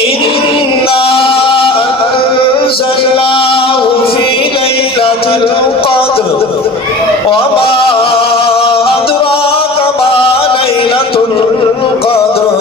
إنا أنزلناه في ليلة القدر وما أدراك ما ليلة القدر.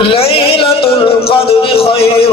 ليلة القدر خير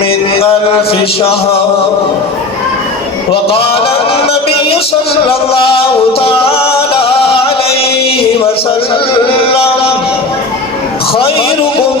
من ألف شهر. وقال النبي صلى الله تعالى عليه وسلم خيركم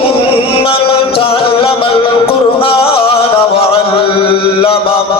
من تعلم القرآن وعلمه،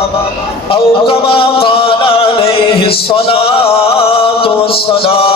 أو كما قال عليه الصلاة والسلام.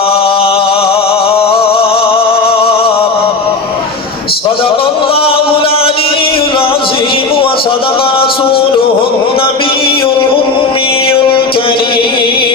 صدق الله العلي العظيم وصدق رسوله النبي الأمي الكريم.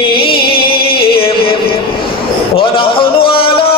ونحن على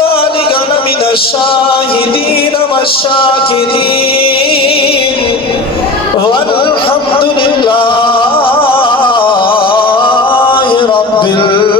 ذلك لمن الشاهدين والشاكرين، والحمد لله رب العالمين.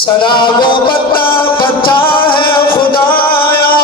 سلام و پتا پتا ہے خدایا،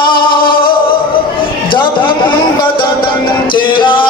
دم بدن تیرا،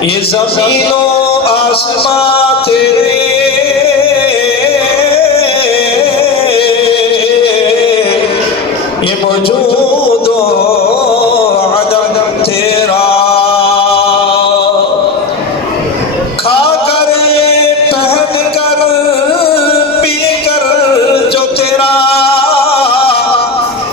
یہ زمین و آسمان تیرے، یہ موجود و عدم تیرا. کھا کر پہن کر پی کر جو تیرا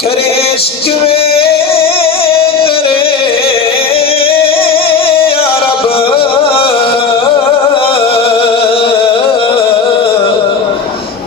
کرے عشق میں کرے یا رب.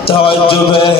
تعجب ہے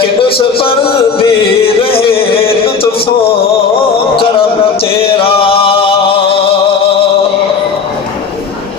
کہ اس پر بھی رہے لطف و کرم تیرا.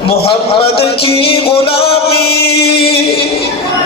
محمد کی غلامی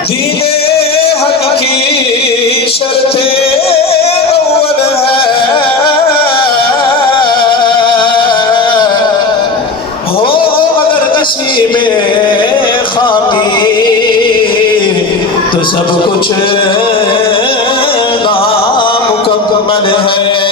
دین حق کی شرط اول ہے. ہو اگر کسی میں خامی تو سب کچھ نامکمل ہے. میں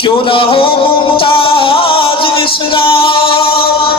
کیوں نہ ہو ممتاز اسلام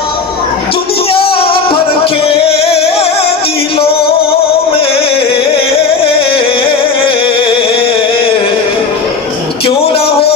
دنیا بھر کے دلوں میں کیوں نہ ہو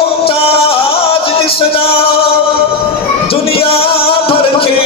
ممتاز اسلام دنیا بھر کے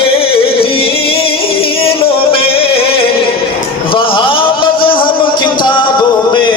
دلوں میں وہاں مذہب کتابوں میں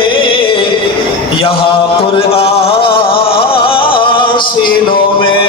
یہاں قرآن سینوں میں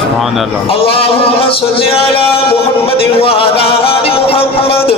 سبحان اللہ اللهم صل على محمد وعلى آل محمد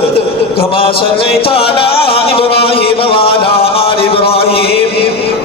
كما صليت على إبراهيم وعلى آل إبراهيم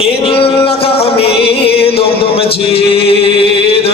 إنك حميد مجيد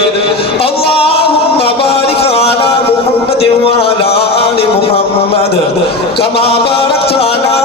اللهم بارك على محمد وعلى آل محمد كما باركت على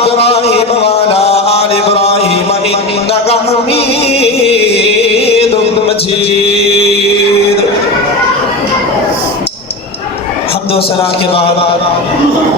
إبراهيم وعلى آل إبراهيم إنك حميد مجيد حمد و ثنا کے بعد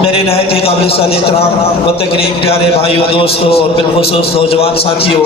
میرے نہایت ہی قابل احترام و تکریم پیارے بھائیوں دوستوں اور بالخصوص نوجوان ساتھیوں،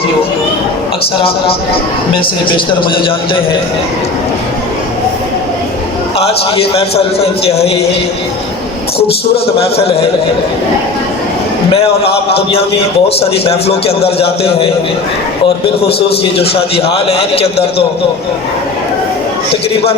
اکثر آپ میں سے بیشتر مجھے جانتے ہیں آج کی یہ محفل انتہائی خوبصورت محفل ہے۔ میں اور آپ دنیاوی بہت ساری محفلوں کے اندر جاتے ہیں اور بالخصوص یہ جو شادی حال ہیں ان کے اندر تو تقریباً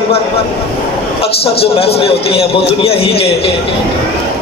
اکثر جو محفلیں ہوتی ہیں وہ دنیا ہی کے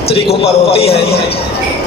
طریقوں پر ہوتی ہیں،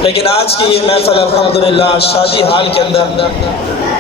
لیکن آج کی یہ محفل الحمدللہ شادی حال کے اندر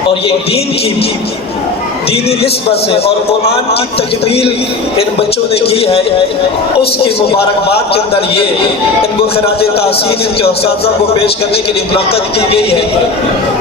اور یہ دین کی دینی نسبت سے اور قرآن کی تکمیل ان بچوں نے کی ہے، اس کی مبارکباد کے اندر یہ ان کو خراج تحسین ان کے اساتذہ کو پیش کرنے کے لیے منعقد کی گئی ہے۔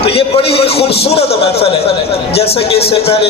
تو یہ بڑی ہی خوبصورت محفل ہے، جیسا کہ اس سے پہلے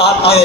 آپ نے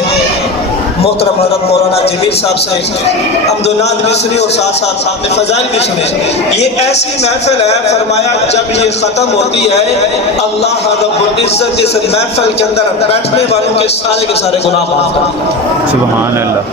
محترم حضرت مولانا جمیل صاحب سے حمد و نعت بھی سنی اور ساتھ ساتھ آپ نے فضائل بھی سنے۔ یہ ایسی محفل ہے، فرمایا جب یہ ختم ہوتی ہے اللہ رب العزت اس محفل کے اندر بیٹھنے والوں کے سارے گناہ معاف کر دیتے ہیں۔ سبحان اللہ۔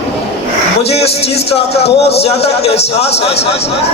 مجھے اس چیز کا بہت زیادہ احساس ہے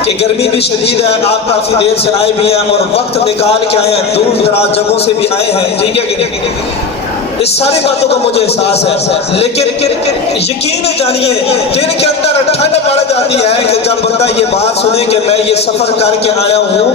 کہ گرمی بھی شدید ہے، آپ کافی دیر سے آئے بھی ہیں اور وقت نکال کے آئے ہیں، دور دراز جگہوں سے بھی آئے ہیں، ٹھیک ہے کہ نہیں؟ اس ساری باتوں کا مجھے احساس ہے، لیکن یقین جانیے دل کے اندر ٹھنڈ پڑ جاتی ہے کہ جب بندہ یہ بات سنے کہ میں یہ سفر کر کے آیا ہوں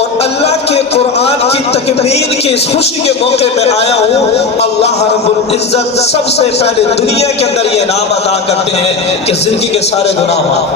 اور اللہ کے قرآن کی تکمیل کی اس خوشی کے موقع پہ آیا ہوں۔ اللہ رب العزت سب سے پہلے دنیا کے اندر یہ انعام عطا کرتے ہیں کہ زندگی کے سارے گناہ معاف۔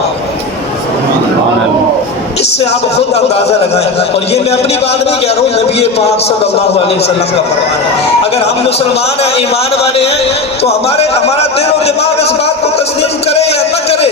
اس سے آپ خود اندازہ لگائیں، اور یہ میں اپنی بات نہیں کہہ رہا ہوں، نبی پاک صلی اللہ علیہ وسلم کا فرمان ہے۔ اگر ہم مسلمان ہیں، ایمان والے ہیں، تو ہمارا دل و دماغ اس بات کو تسلیم کرے یا نہ کرے،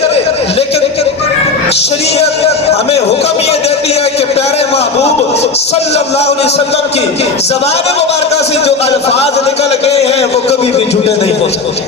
لیکن شریعت ہمیں حکم یہ دیتی ہے کہ پیارے محبوب صلی اللہ علیہ وسلم کی زبان مبارکہ سے جو الفاظ نکل گئے ہیں وہ کبھی بھی جھوٹے نہیں ہو سکتے۔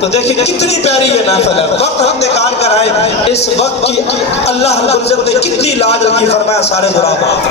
تو دیکھیں کتنی پیاری یہ محفل ہے، وقت ہم نکال کر آئے، اس وقت کی اللہ رب العزت نے کتنی لاج رکھی، فرمایا سارے گناہ معاف۔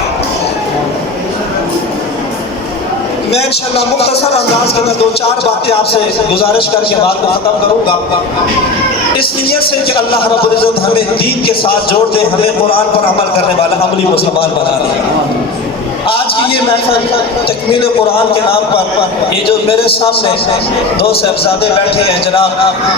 میں انشاءاللہ مختصر انداز کے میں دو چار باتیں آپ سے گزارش کر کے بات کو ختم کروں گا، اس نیت سے کہ اللہ رب العزت ہمیں دین کے ساتھ جوڑ دے، ہمیں قرآن پر عمل کرنے والا عملی مسلمان بنا دے۔ آج کی یہ محفل تکمیل قرآن کے نام پر یہ جو میرے سامنے دو صاحبزادے بیٹھے ہیں، جناب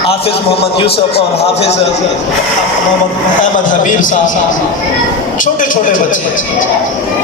حافظ محمد یوسف اور حافظ محمد احمد حبیب صاحب، چھوٹے چھوٹے بچے،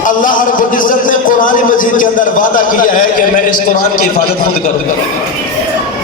اللہ رب العزت نے قرآن مجید کے اندر وعدہ کیا ہے کہ میں اس قرآن کی حفاظت خود کروں گا۔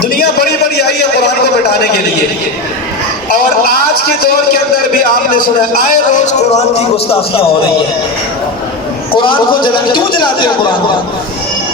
دنیا بڑی بڑی آئی ہے قرآن کو مٹانے کے لیے، اور آج کے دور کے اندر بھی آپ نے سنا آئے روز قرآن کی گستاخیاں ہو رہی ہیں۔ قرآن کو کیوں جلاتے ہیں قرآن کو؟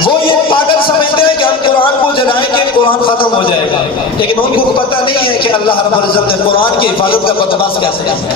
وہ یہ پاگل سمجھتے ہیں کہ ہم قرآن کو جلائیں گے قرآن ختم ہو جائے گا، لیکن ان کو پتہ نہیں ہے کہ اللہ رب العزت نے قرآن کی حفاظت کا بندوبست کیسے کیا ہے۔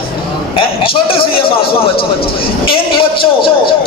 چھوٹے سے یہ معصوم بچے، ان بچوں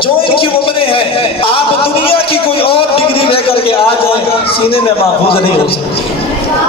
جو ان کی عمریں ہیں، آپ دنیا کی کوئی اور ڈگری لے کر کے آ جائیں سینے میں محفوظ نہیں ہو سکتے۔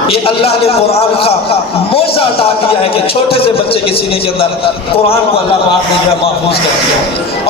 یہ اللہ نے قرآن کا معجزہ عطا کیا ہے کہ چھوٹے سے بچے کے سینے کے اندر قرآن کو اللہ پاک نے جو ہے محفوظ کر دیا۔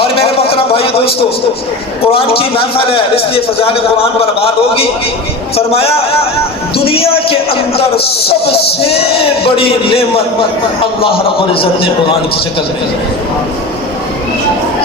اور میرے محترم بھائی دوستو، قرآن کی محفل ہے اس لیے فضائل قرآن پر بات ہوگی۔ فرمایا دنیا کے اندر سب سے بڑی نعمت اللہ رب العزت نے قرآن کی شکل میں،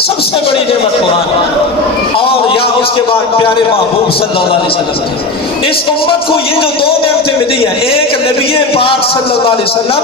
سب سے بڑی نعمت قرآن، اور یا اس کے بعد پیارے محبوب صلی اللہ علیہ وسلم. اس امت کو یہ جو دو نعمتیں ملی ہیں، ایک نبی پاک صلی اللہ علیہ وسلم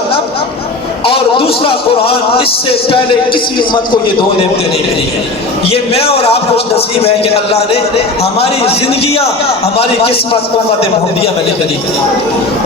اور دوسرا قرآن، اس سے پہلے کسی امت کو یہ دو نعمتیں نہیں ملی ہیں. یہ میں اور آپ خوش نصیب ہے کہ اللہ نے ہماری زندگیاں، ہماری قسمت امت محمدیہ میں لکھ دی.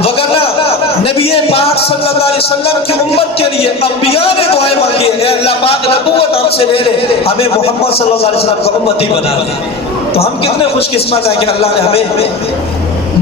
وگرنہ نبی پاک صلی اللہ علیہ وسلم کی امت کے لیے انبیاء نے دعائیں مانگی ہیں، اے اللہ پاک نبوت ہم سے لے لے، ہمیں محمد صلی اللہ علیہ وسلم کا امتی بنا لے. تو ہم کتنے خوش قسمت ہیں کہ اللہ نے ہمیں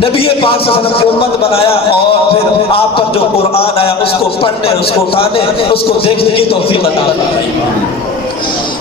نبی پاک صلی اللہ علیہ وسلم کی امت بنایا، اور پھر آپ پر جو قرآن آیا اس کو پڑھنے، اس کو اٹھانے، اس کو دیکھنے کی توفیق عطا فرمائی.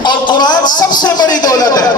اور قرآن سب سے بڑی دولت ہے.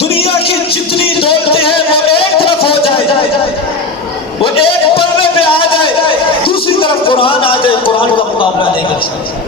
دنیا کی جتنی دولتیں ہیں وہ ایک طرف ہو جائے، وہ ایک پردے پہ آ جائے، دوسری طرف قرآن آ جائے، قرآن کا مقابلہ نہیں کر سکتا.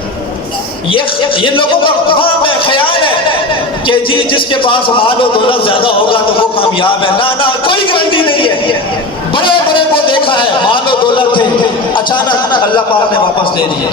یہ لوگوں کا وہاں میں خیال ہے کہ جی جس کے پاس مال و دولت زیادہ ہوگا تو وہ کامیاب ہے. نہ کوئی گارنٹی نہیں ہے. بڑے بڑے کو دیکھا ہے مال و دولت تھے، اچانک اللہ پاک نے واپس لے لیے.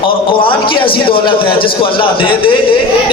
اور قرآن کی ایسی دولت ہے جس کو اللہ دے دے،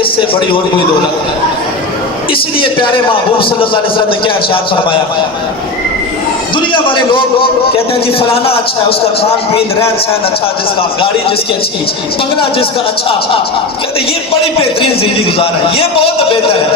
اس سے بڑی اور کوئی دولت نہیں. اس لیے پیارے محبوب صلی اللہ علیہ وسلم نے کیا ارشاد فرمایا؟ دنیا والے لوگ کہتے ہیں جی فلانا اچھا ہے، اس کا کھان پین رہن سہن اچھا، جس کا گاڑی جس کی اچھی، بنگلہ جس کا اچھا، کہتے ہیں یہ بڑی بہترین زندگی گزار ہے، یہ بہت بہتر ہے.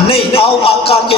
نہیں، آؤ آقا کے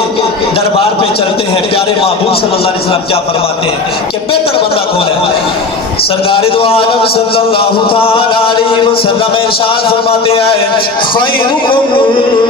دربار پہ چلتے ہیں. پیارے محبوب صلی اللہ علیہ وسلم کیا فرماتے ہیں کہ بہتر بندہ کون ہے؟ سرکار دو عالم صلی اللہ تعالی علیہ وسلم ارشاد فرماتے ہیں خیرکم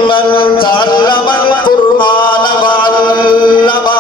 من تعلم القرآن وعلمہ.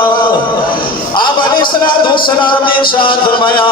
آپ علیہ السلام نے ارشاد فرمایا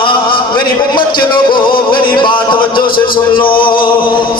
میری امت کے لوگوں میری بات توجہ سے سن لو.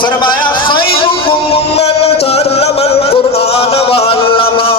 فرمایا خیرکم من تعلم القرآن وعلمہ.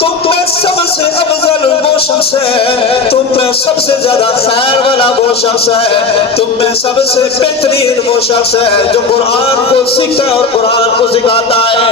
تم میں سب سے افضل وہ شخص ہے، تم میں سب سے زیادہ خیر والا وہ شخص ہے، تم میں سب سے بہترین وہ شخص ہے جو قرآن کو سیکھتا ہے اور قرآن کو سکھاتا ہے.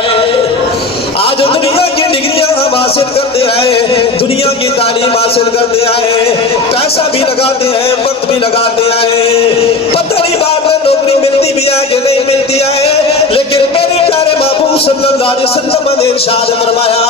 آج دنیا کی ڈگریاں ہم حاصل کرتے ہیں، دنیا کی تعلیم حاصل کرتے ہیں، پیسہ بھی لگاتے ہیں، وقت بھی لگاتے ہیں، پتہ نہیں بعد میں نوکری ملتی بھی ہے کہ نہیں ملتی ہے. لیکن میرے پیارے محبوب صلی اللہ علیہ وسلم نے ارشاد فرمایا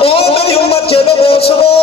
او میری امت کے لوگوں سنو،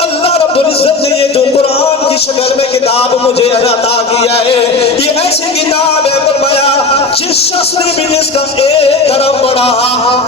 اللہ رب العزت نے یہ جو قرآن کی شکل میں کتاب مجھے عطا کیا ہے، یہ ایسی کتاب ہے فرمایا جس شخص نے بھی اس کا ایک حرف پڑھا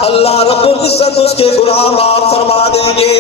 اللہ رب العزت اس کے گناہ معاف فرما دیں گے.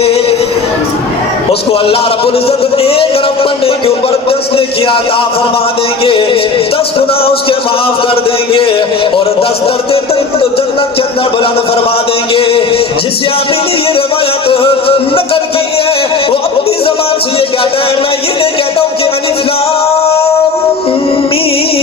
اس کو اللہ رب العزت ایک حرف پڑھنے کے اوپر 10 نیکیاں عطا فرما دیں گے، 10 گناہ اس کے معاف کر دیں گے، اور 10 درجے تک تو جنت کے اندر بلند فرما دیں گے. جس آدمی نے یہ روایت نقل کی ہے وہ اپنی زبان سے یہ کہتا ہے، میں یہ نہیں کہتا ہوں کہ الف لام میم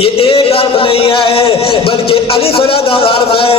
یہ ایک حرف نہیں ہے، بلکہ الف علیحدہ حرف ہے،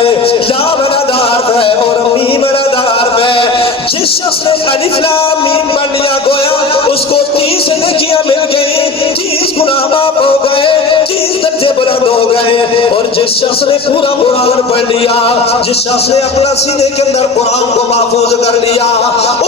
لام علیحدہ حرف ہے اور میم علیحدہ حرف ہے. جس شخص نے الف لام میم پڑھ لیا گویا اس کو 30 نیکیاں مل گئی، 30 گناہ معاف ہو گئے، 30 درجے بلند ہو گئے. اور جس شخص نے پورا قرآن پڑھ لیا، جس شخص نے اپنا سینے کے اندر قرآن کو محفوظ کر لیا،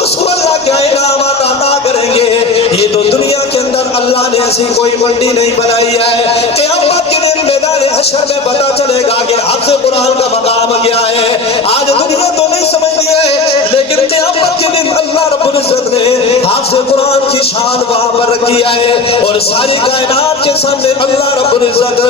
اس کو اللہ کیا انعامات عطا کریں گے. یہ تو دنیا کے اندر اللہ نے ایسی کوئی منڈی نہیں بنائی ہے. قیامت کے دن میدان حشر میں پتہ چلے گا کہ حفظ قرآن کا مقام کیا ہے. آج دنیا تو نہیں سمجھتی ہے، لیکن قیامت کے دن اللہ رب العزت نے حفظ قرآن کی شان وہاں پر رکھی ہے، اور ساری کائنات کے سامنے اللہ رب العزت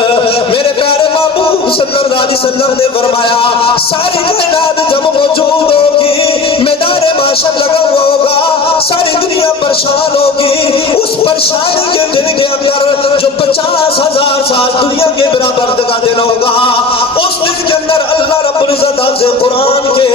میرے پیارے محبوب صلی اللہ علیہ وسلم نے فرمایا ساری کائنات جب موجود ہوگی، میدان محشر لگا ہوا ہوگا، ساری دنیا پریشان ہوگی. اس پریشانی کے دن کے اندر جو 50,000 سال دنیا کے برابر کا دن ہوگا، اس دن کے اندر اللہ رب العزت سے قرآن کے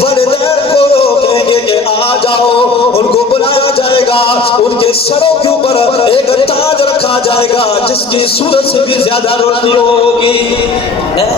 والدین کو کہیں گے کہ آ جاؤ. ان کو بلایا جائے گا، ان کے سروں کے اوپر ایک تاج رکھا جائے گا جس کی صورت سے بھی زیادہ روشنی ہوگی.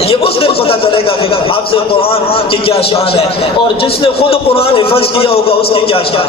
یہ اس دن پتہ چلے گا کہ حافظ قرآن کی کیا شان ہے، اور جس نے خود قرآن حفظ کیا ہوگا اس کی کیا شان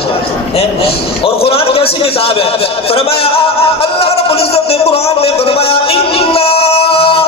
ہے. اور قرآن کیسی کتاب ہے؟ فرمایا اللہ رب العزت نے قرآن میں فرمایا اِنَّا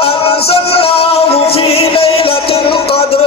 أَنزَلْنَاهُ فِي لَيْلَةِ الْقَدْرِ،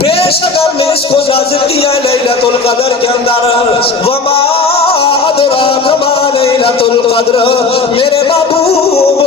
بے شک ہم نے اس کو نازل کیا لیلۃ القدر کے اندر. وَمَا أَدْرَاكَ مَا لَيْلَةُ الْقَدْرِ، میرے محبوب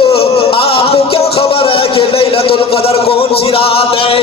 قدر کون سی رات ہے،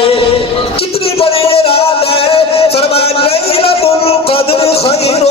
کتنی بڑی یہ رات ہے؟ فرمایا لیلۃ القدر خیر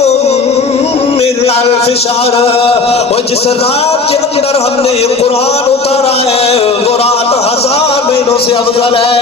من الف شہر، اور جس رات کے اندر ہم نے یہ قرآن اتارا ہے وہ رات 1000 مہینوں سے افضل ہے۔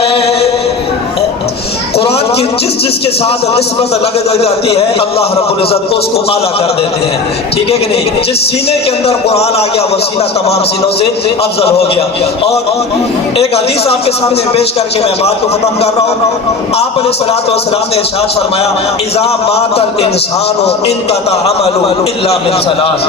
قرآن کی جس کے ساتھ نسبت لگ جاتی ہے اللہ رب العزت کو اس کو اعلیٰ کر دیتے ہیں، ٹھیک ہے کہ نہیں؟ جس سینے کے اندر قرآن آ گیا وہ سینہ تمام سینوں سے افضل ہو گیا۔ اور ایک حدیث آپ کے سامنے پیش کر کے میں بات کو ختم کر رہا ہوں۔ آپ علیہ الصلوۃ والسلام نے ارشاد فرمایا اذا مات الانسان انقطع عمله الا من ثلاث،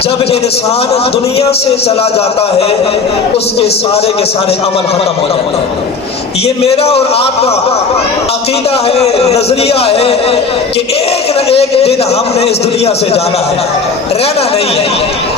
جب انسان دنیا سے چلا جاتا ہے اس کے سارے عمل ختم ہو جاتے ہیں۔ یہ میرا اور آپ کا عقیدہ ہے، نظریہ ہے کہ ایک نہ ایک دن ہم نے اس دنیا سے جانا ہے، رہنا نہیں ہے۔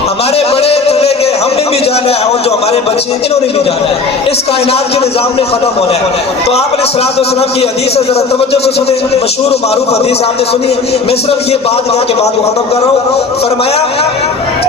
ہمارے بڑے چلے گئے، ہم نے بھی جانا ہے، اور جو ہمارے بچے انہوں نے بھی جانا ہے، اس کائنات کے نظام نے ختم ہونا ہے۔ تو آپ علیہ الصلوۃ والسلام کی حدیث ہے، ذرا توجہ سے سنیں، مشہور و معروف حدیث آپ نے سنی ہے، میں صرف یہ بات کہہ کے بات کو ختم کر رہا ہوں۔ فرمایا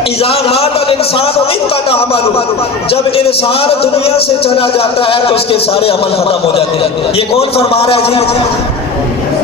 اذا مات الانسان انقطع عمله، جب انسان دنیا سے چلا جاتا ہے تو اس کے سارے عمل ختم ہو جاتے ہیں۔ یہ کون فرما رہا ہے جی؟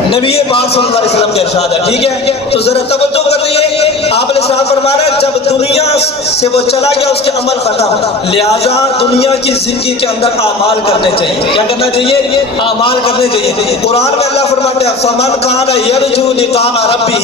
نبی پاک صلی اللہ علیہ وسلم کا ارشاد ہے، ٹھیک ہے؟ تو ذرا توجہ کر لیجیے، آپ علیہ السلام فرما رہے ہیں جب دنیا سے وہ چلا گیا اس کے عمل ختم، لہذا دنیا کی زندگی کے اندر اعمال کرنے چاہیے۔ کیا کرنا چاہیے؟ اعمال کرنے چاہیے۔ قرآن میں اللہ فرماتے ہیں فمن کان یرجو لقاء ربہ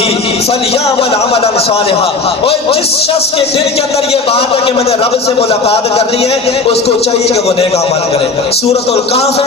فلیعمل عملا صالحا، اور جس شخص کے دل کے اندر یہ بات ہے کہ میں نے رب سے ملاقات کرنی ہے اس کو چاہیے کہ وہ نیک عمل کرے۔ سورۃ الکہف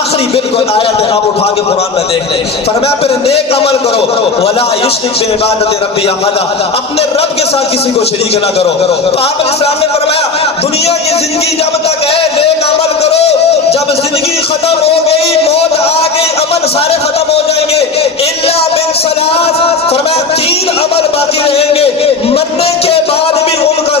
آخری بالکل آیت ہے، آپ اٹھا کے قرآن میں دیکھ لیں۔ فرمایا پھر نیک عمل کرو، ولا یشرک بعبادۃ ربہ احدا، اپنے رب کے ساتھ کسی کو شریک نہ کرو۔ تو آپ علیہ السلام نے فرمایا دنیا کی زندگی جب تک ہے نیک عمل کرو، جب زندگی ختم ہو گئی، موت آ گئی، عمل سارے ختم ہو جائیں گے، الا من ثلاث، فرمایا 3 عمل باقی رہیں گے، مرنے کے بعد بھی ان کا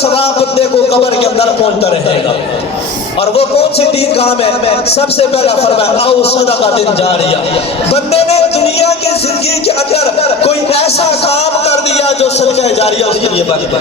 ثواب بندے کو قبر کے اندر پہنچتا رہے گا۔ اور وہ کون سے 3 کام ہے؟ سب سے پہلا فرمایا او صدقۃ جاریہ، بندے نے دنیا کی زندگی کے اندر کوئی ایسا کام کر دیا جو صدقہ جاریہ اس کے لیے بن گیا،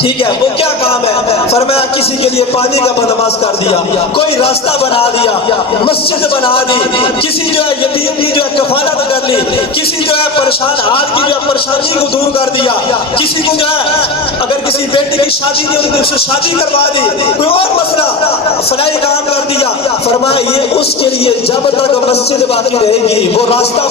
ٹھیک ہے؟ وہ کیا کام ہے؟ فرمایا کسی کے لیے پانی کا بندوبست کر دیا، کوئی راستہ بنا دیا، مسجد بنا دی، کسی جو ہے یتیم کی جو ہے کفالت کر لی، کسی جو ہے پریشان حال کی جو ہے پریشانی کو دور کر دیا، کسی کو جو ہے اگر کسی بیٹی کی شادی نہیں ہوتی اسے شادی کروا دی، کوئی اور مسئلہ فلائی کام کر دیا۔ فرمایا یہ اس کے لیے جب تک مسجد باقی رہے گی، وہ راستہ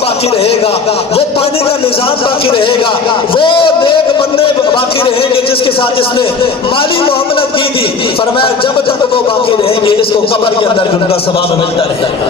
باقی رہے گا، وہ پانی کا نظام باقی رہے گا، وہ نیک بندے باقی رہیں گے جس کے ساتھ اس نے مالی معاملت کی تھی، فرمایا جب تک وہ باقی رہیں گے اس کو قبر کے اندر ان کا ثواب ملتا رہے گا۔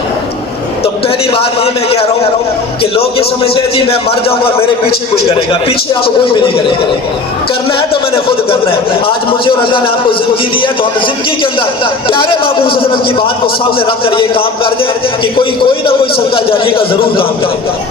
تو پہلی بات یہ میں کہہ رہا ہوں کہ لوگ یہ سمجھتے ہیں جی میں مر جاؤں گا میرے پیچھے کوئی کرے گا، پیچھے آپ کوئی بھی نہیں کرے گا، کرنا ہے تو میں نے خود کرنا ہے۔ آج مجھے اور اللہ نے آپ کو زندگی دی ہے تو ہم زندگی کے اندر پیارے محبوب صلی اللہ علیہ وسلم کی بات کو سامنے رکھ کر یہ کام کر دیں کہ کوئی نہ کوئی صدقہ جاریہ کا ضرور کام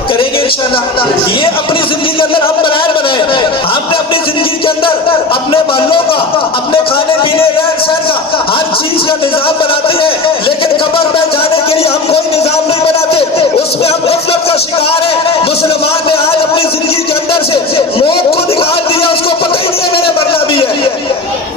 کریں گے انشاءاللہ۔ یہ اپنی زندگی کے اندر ہم بنائے ہم نے اپنی زندگی کے اندر اپنے محلوں کا، اپنے کھانے پینے رہن سہن کا ہر چیز کا نظام بناتے ہیں، لیکن قبر میں جانے کے لیے ہم کوئی نظام نہیں بناتے، اس میں ہم غفلت کا شکار ہیں۔ مسلمان نے آج اپنی زندگی کے اندر سے موت کو نکال دیا، اس کو پتہ ہی نہیں ہے میرے مرنا بھی ہے۔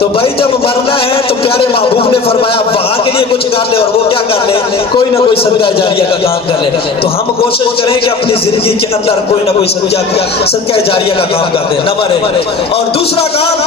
تو بھائی جب مرنا ہے تو پیارے محبوب نے فرمایا وہاں کے لیے کچھ کر لے، اور وہ کیا کر لے؟ کوئی نہ کوئی صدقہ جاریہ کا کام کر لے۔ تو ہم کوشش کریں کہ اپنی زندگی کے اندر کوئی نہ کوئی صدقہ جاریہ کا کام کر دیں، نمبر 1۔ اور دوسرا کام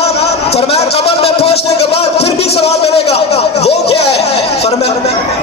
فرمایا قبر میں پہنچنے کے بعد پھر بھی ثواب ملے گا، وہ کیا ہے؟ فرمایا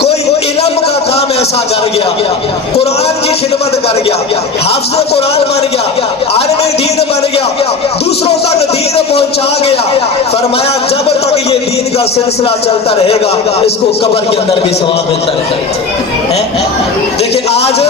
کوئی علم کا کام ایسا کر گیا، قرآن کی خدمت کر گیا، حافظ قرآن بن گیا، عالم دین بن گیا، دوسروں تک دین پہنچا گیا۔ فرمایا جب تک یہ دین کا سلسلہ چلتا رہے گا اس کو قبر کے اندر بھی ثواب ملتا رہے گا۔ دیکھیں آج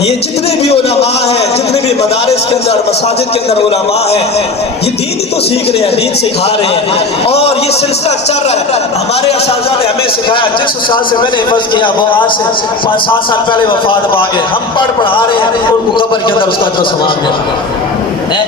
یہ جتنے بھی علماء ہیں، جتنے بھی مدارس کے اندر، مساجد کے اندر علماء ہیں، یہ دین ہی تو سیکھ رہے ہیں، دین سکھا رہے ہیں، اور یہ سلسلہ چل رہا ہے۔ ہمارے اساتذہ نے ہمیں سکھایا، جس استاد سے میں نے حفظ کیا وہ آج سے 5-7 سال پہلے وفات پا گئے، ہم پڑھا رہے ہیں، ان کو قبر کے اندر اس کا جو ثواب ہے۔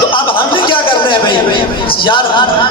تو اب ہم نے کیا کرنا ہے بھائی یار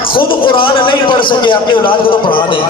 خود قرآن نہیں پڑھ سکے اپنی اولاد کو تو پڑھا دیں.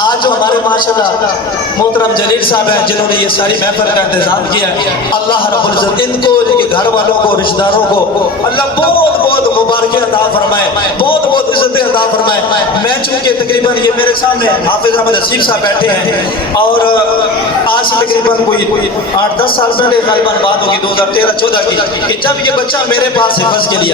آج جو ہمارے ماشاءاللہ محترم جلیل صاحب ہیں جنہوں نے یہ ساری محفل کا انتظام کیا ہے, اللہ رب العزت ان کو ان کے گھر والوں کو رشتہ داروں کو اللہ بہت بہت مبارکیں عطا فرمائے, بہت بہت عزتیں عطا فرمائے. میں چونکہ تقریباً یہ میرے سامنے حافظ احمد حسیب صاحب بیٹھے ہیں اور آج سے تقریباً کوئی 8-10 سال پہلے غالباً بات ہوگی 2013-14 کی کہ جب یہ بچہ میرے پاس حفظ کے لیے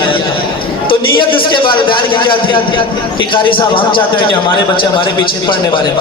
آیا تھا تو نیت اس کے والدین کی کیا تھی کہ قاری صاحب ہم چاہتے ہیں کہ ہمارے بچے ہمارے پیچھے پڑھنے والے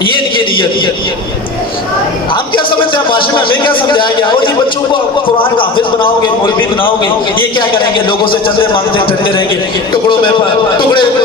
یہ ان کی نیت. ہم کیا سمجھتے ہیں معاشرے میں ہمیں کیا سمجھایا گیا اور یہ بچوں کو قرآن کا حافظ بناؤ گے مولوی بناؤ گے یہ کیا کریں گے لوگوں سے چندے مانگتے پھرتے رہیں گے ٹکڑے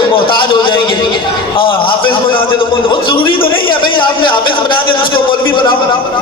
محتاج ہو جائیں گے. حافظ بنا دے تو بہت ضروری تو نہیں ہے بھائی آپ نے حافظ بنا دے تو اس کو مولوی بناؤ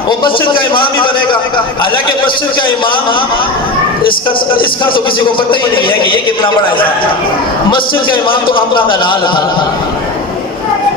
وہ مسجد کا امام ہی بنے گا. حالانکہ مسجد کا امام اس کا تو کسی کو پتہ ہی نہیں ہے کہ یہ کتنا بڑا ہے. مسجد کا امام تو امرا کا لال تھا,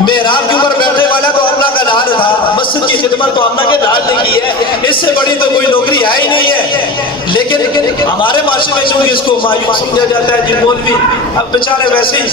محراب کے اوپر بیٹھنے والا تو امنا کا لال تھا, مسجد کی خدمت تو امنا کے لال نے کی ہے. اس سے بڑی تو کوئی نوکری ہے ہی نہیں ہے. لیکن ہمارے معاشرے میں جو اس کو مایوس سمجھا جاتا ہے جی مولوی اب بیچارے ویسے ہی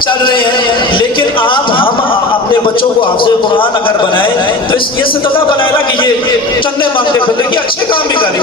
چل رہے ہیں. لیکن ہم اپنے بچوں کو حافظ قرآن اگر بنائیں تو یہ سے پتہ بنائے نا کہ یہ چندے مانگتے پھرتے کہ اچھے کام بھی کریں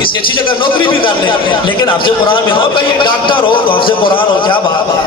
کسی اچھی جگہ نوکری بھی کر لیں لیکن حافظ قرآن میں ہو. بھائی ڈاکٹر ہو تو حافظ قرآن ہو کیا بات ہے,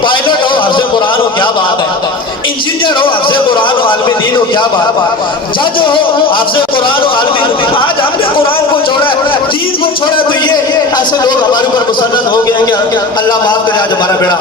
پائلٹ ہو حافظ قرآن ہو کیا بات ہے, انجینئر ہو حافظ قرآن ہو عالم دین ہو کیا بات ہے, جج ہو حافظ قرآن ہو عالم دین. آج ہم نے قرآن کو چھوڑا ہے دین کو چھوڑا ہے تو یہ ایسے لوگ ہمارے اوپر مسلط ہو گئے ہیں کہ اللہ معاف کرے آج ہمارا بیڑا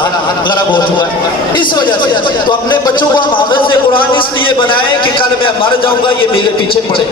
غرق ہو چکا ہے اس وجہ سے. تو اپنے بچوں کو ہم حافظ قرآن اس لیے بنائیں کہ کل میں مر جاؤں گا یہ میرے پیچھے پڑے,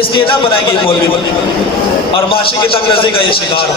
اس لیے نہ بنائیں گے مولوی اور معاشی کی تنگ نظری کا یہ شکار ہو.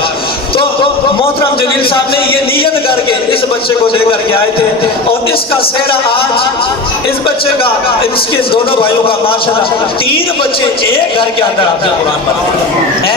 تو محترم جلیل صاحب نے یہ نیت کر کے اس بچے کو لے کر کے آئے تھے اور اس کا سہرا آج اس بچے کا اس کے دونوں بھائیوں کا ماشاءاللہ 3 بچے ایک گھر کے اندر حافظ قرآن بنے.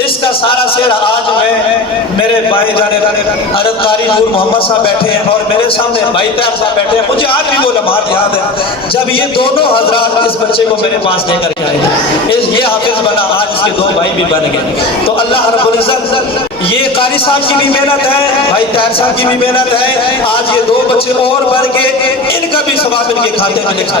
اس کا سارا سہرا آج میں میرے بھائی جانے حضرت قاری نور محمد صاحب بیٹھے ہیں اور میرے سامنے بھائی طاہر صاحب بیٹھے ہیں. مجھے آج بھی وہ لمحات یاد ہے جب یہ دونوں حضرات اس بچے کو میرے پاس لے کر کے آئے تھے. یہ حافظ بنا, آج اس کے 2 بھائی بھی بن گئے. تو اللہ رب العزت یہ قاری صاحب کی بھی محنت ہے, بھائی طاہر صاحب کی بھی محنت ہے, آج یہ 2 بچے اور بن کے ان کا بھی ثواب ان کے کھاتے میں لکھا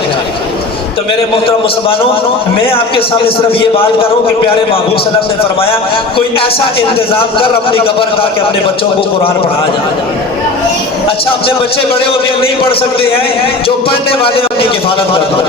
جائے. تو میرے محترم مسلمانوں میں آپ کے سامنے صرف یہ بات کروں کہ پیارے محبوب صلی اللہ علیہ وسلم نے فرمایا کوئی ایسا انتظام کر اپنی قبر کا کہ اپنے بچوں کو قرآن پڑھا جائے. اچھا اپنے بچے بڑے ہوتے ہیں نہیں پڑھ سکتے ہیں, جو پڑھنے والے اپنی کفالت کر دو,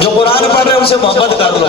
جو قرآن پڑھ رہے ہیں ان سے محبت کر لو,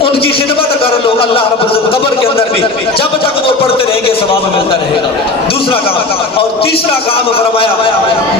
ان کی خدمت کر لو. اللہ رب العزت قبر کے اندر بھی جب تک وہ پڑھتے رہیں گے ثواب ملتا رہے گا. دوسرا کام اور تیسرا کام فرمایا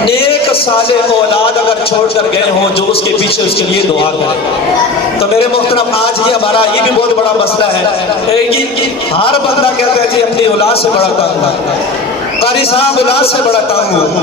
نیک صالح اولاد اگر چھوڑ کر گئے ہوں جو اس کے پیچھے اس کے لیے دعا کرے. تو میرے محترم آج یہ ہمارا یہ بھی بہت بڑا مسئلہ ہے کہ ہر بندہ کہتا ہے جی اپنی اولاد سے بڑا تنگ ہے, قاری صاحب اولاد سے بڑا تنگ ہو.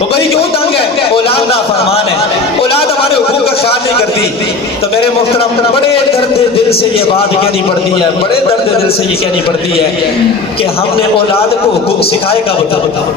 وہ بھائی کیوں تنگ ہے؟ اولاد نافرمان ہے, اولاد ہمارے حقوق کا خیال نہیں کرتی. تو میرے محترم بڑے درد دل سے یہ بات کہنی پڑتی ہے, بڑے درد دل سے یہ کہنی پڑتی ہے کہ ہم نے اولاد کو حقوق سکھائے گا بتاؤ.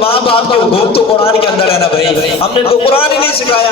ماں باپ کے حقوق تو قرآن کے اندر ہے نا بھائی, ہم نے تو قرآن ہی نہیں سکھایا,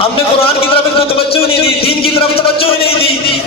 ہم نے قرآن کی طرف ان کو توجہ نہیں دی, دین کی طرف توجہ ہی نہیں دی.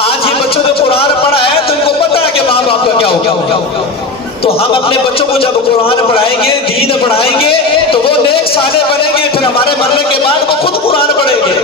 آج یہ بچوں نے قرآن پڑھا ہے تو ان کو پتہ ہے کہ ماں باپ کا کیا ہوگا. تو ہم اپنے بچوں کو جب قرآن پڑھائیں گے دین پڑھائیں گے تو وہ نیک صالح بنیں گے, پھر ہمارے مرنے کے بعد وہ خود قرآن پڑھیں گے,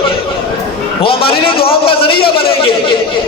وہ ہمارے لیے دعاؤں کا ذریعہ بنیں گے.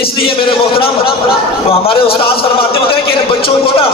اس لیے میرے محترم ہمارے استاد فرماتے ہوتے ہیں کہ بچوں کو نا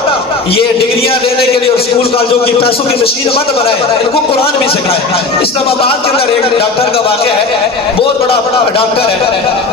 یہ ڈگریاں لینے کے لیے اور اسکول کالجوں کی پیسوں کی مشین مت بنائے, ان کو قرآن بھی سکھائے. اسلام آباد کے اندر ایک ڈاکٹر کا واقعہ ہے, بہت بڑا ڈاکٹر ہے,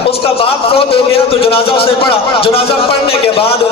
اس کا باپ فوت ہو گیا تو جنازہ اس نے پڑھا. جنازہ پڑھنے کے بعد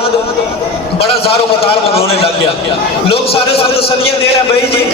بڑا زار و قطار میں رونے لگ گیا. لوگ سارے اس کو تسلیاں دے رہے ہیں بھائی جی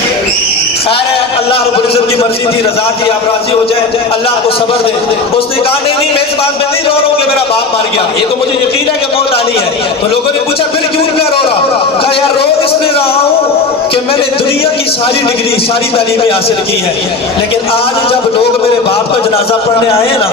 خیر ہے, اللہ رب العزت کی مرضی تھی, رضا تھی, آپ راضی ہو جائے, اللہ کو صبر دے. اس نے کہا نہیں میں اس بات میں نہیں رو رہا ہوں کہ میرا باپ مر گیا, یہ تو مجھے یقین ہے کہ موت آنی ہے. تو لوگوں نے پوچھا پھر کیوں کیا رو رہا؟ کہا یار رو اس لیے رہا ہوں کہ میں نے دنیا کی ساری ڈگری ساری تعلیمیں حاصل کی ہیں, لیکن آج جب لوگ میرے باپ کا جنازہ پڑھنے آئے ہیں نا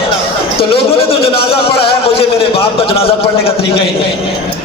تو لوگوں نے تو جنازہ پڑھا ہے, مجھے میرے باپ کا جنازہ پڑھنے کا طریقہ ہی نہیں.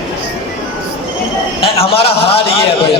ہمارا حال یہ ہے بھائی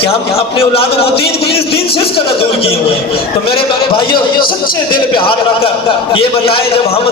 کہ ہم اپنے اولادوں کو دین سے اس کا دور کیے ہوئے ہیں. تو میرے بھائیوں سچے دل پہ ہاتھ رکھ کر یہ بتائیں جب ہم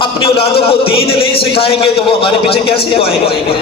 اپنی اولادوں کو دین نہیں سکھائیں گے تو وہ ہمارے پیچھے کیسے آئیں گے؟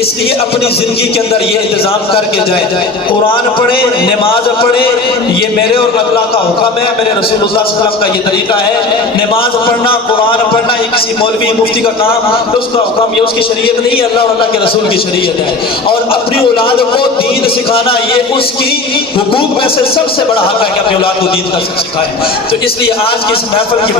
اس لیے اپنی زندگی کے اندر یہ انتظام کر کے جائیں، قرآن پڑھیں، نماز پڑھیں، یہ میرے اور اللہ کا حکم ہے، میرے رسول اللہ صلی اللہ علیہ وسلم کا یہ طریقہ ہے۔ نماز پڑھنا، قرآن پڑھنا یہ کسی مولوی مفتی کا کام، اس کا حکم، یہ اس کی شریعت نہیں ہے، اللہ اور اللہ کے رسول کی شریعت ہے۔ اور اپنی اولاد کو دین سکھانا یہ اس کی حقوق میں سے سب سے بڑا حق ہے کہ اپنی اولاد کو دین کا سکھائے۔ تو اس لیے آج کی اس محفل کی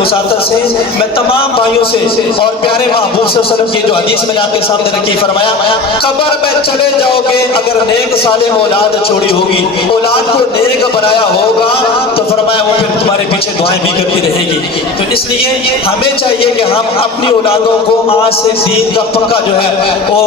وساطت سے میں تمام بھائیوں سے اور پیارے محبوب صلی اللہ علیہ وسلم کی جو حدیث میں نے آپ کے سامنے رکھی، فرمایا قبر میں چلے جاؤ گے اگر نیک صالح اولاد چھوڑی ہوگی، اولاد کو نیک بنایا ہوگا تو فرمایا وہ پھر تمہارے پیچھے دعائیں بھی کرتی رہے گی۔ تو اس لیے ہمیں چاہیے کہ ہم اپنی اولادوں کو آج سے دین کا پکا جو ہے وہ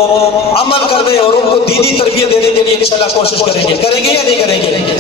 عمل کر دیں اور ان کو دینی تربیت دینے کے لیے انشاءاللہ کوشش کریں گے یا نہیں کریں گے؟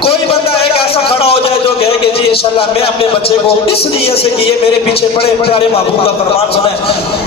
کوئی بندہ ایک ایسا کھڑا ہو جائے جو کہے کہ جی انشاءاللہ میں اپنے بچے کو اس نیت سے کہ یہ میرے پیچھے پڑے پیارے محبوب کا فرمان سنیں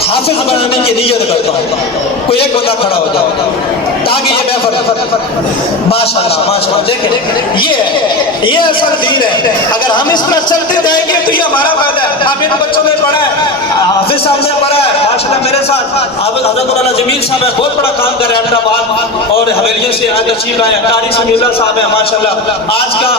حافظ بنانے کی نیت کرتا ہوں، کوئی ایک بندہ کھڑا ہو جائے تاکہ یہ محفل ماشاءاللہ دیکھیں یہ اصل دین ہے۔ اگر ہم اس پر چلتے جائیں گے تو یہ ہمارا فائدہ ہے۔ اب ان بچوں نے پڑھا ہے، حافظ صاحب نے پڑھا ہے، ماشاءاللہ میرے ساتھ حضرت مولانا جمیل صاحب ہے، بہت بڑا کام کر رہے ہیں احمدآباد اور حویلیے سے آج تشریف لائے ہیں، قاری سمیع اللہ صاحب ہیں ماشاءاللہ۔ آج کا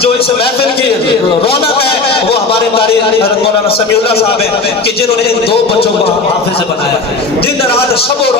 جو اس محفل کی رونق ہے وہ ہمارے قاری حضرت مولانا سمیع اللہ صاحب ہیں کہ جنہوں نے ان دو بچوں کو حافظ بنایا، دن رات شب و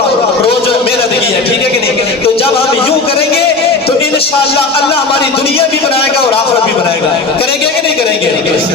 روز محنت کی ہے، ٹھیک ہے کہ نہیں؟ تو جب ہم یوں کریں گے تو انشاءاللہ اللہ ہماری دنیا بھی بنائے گا اور آخرت بھی بنائے گا۔ کریں گے کہ نہیں کریں گے؟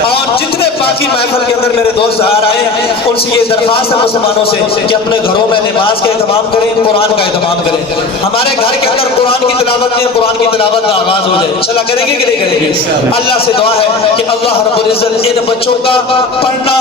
اور جتنے باقی محفل کے اندر میرے دوست باہر آئے ہیں ان سے یہ درخواست ہے مسلمانوں سے کہ اپنے گھروں میں نماز کا اہتمام کریں، قرآن کا اہتمام کریں۔ ہمارے گھر کے اندر قرآن کی تلاوت نہیں ہے، قرآن کی تلاوت کا آغاز ہو جائے، انشاءاللہ کریں گے کہ نہیں کریں گے؟ اللہ سے دعا ہے کہ اللہ رب العزت ان بچوں کا پڑھنا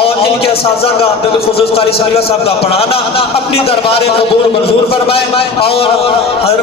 اور ان کے اساتذہ کا بالخصوص قاری سمیع اللہ صاحب کا پڑھانا اپنی دربار قبول منظور فرمائے۔ اور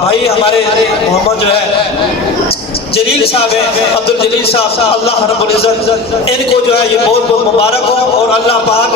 بھائی ہمارے محمد جو ہے جلیل صاحب ہیں، عبد الجلیل صاحب، اللہ رب العزت ان کو جو ہے یہ بہت بہت مبارک ہو اور اللہ پاک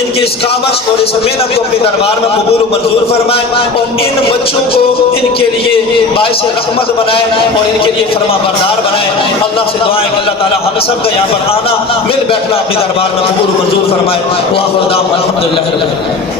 ان کی اس کاوش اور اس محنت کو اپنے دربار میں قبول و منظور فرمائے اور ان بچوں کو ان کے لیے باعث رحمت بنائے اور ان کے لیے فرما بردار بنائے۔ اللہ سے دعائیں کہ اللہ تعالی ہم سب کا یہاں پر آنا مل بیٹھنا اپنے دربار میں قبول و منظور فرمائے۔ وآخر دعوانا الحمدللہ رب العالمین۔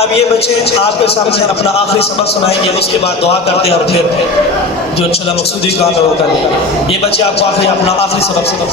اب یہ بچے آپ کے سامنے اپنا آخری سبق سنائیں گے، اس کے بعد دعا کرتے ہیں اور پھر جو انشاءاللہ مقصودی کام ہے وہ کریں۔ یہ بچے آپ کو اپنا آخری سبق سنائیں۔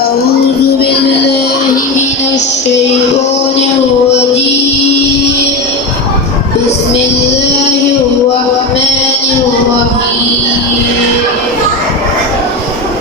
أعوذ بالله من الشيطان الرجيم بسم الله الرحمن الرحيم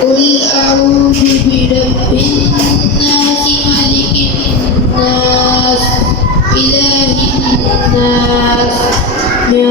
قل أعوذ برب الناس ملك الناس إله الناس من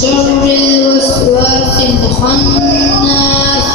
شر الوسواس الخناس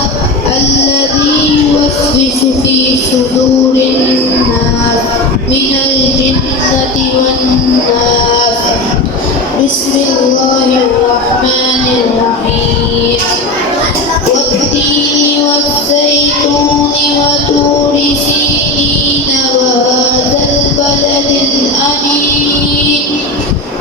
الذي يوسوس في صدور الناس من الجنة والناس بسم الله الرحمن الرحيم والتين والزيتون وطور سينين وهذا البلد الأمين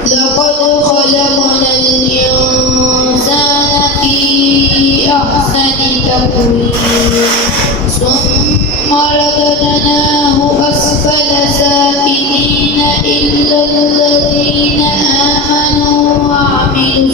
لقد خلقنا الإنسان في أحسن تقويم ثم رددناه أسفل سافلين إلا الذين آمنوا وعملوا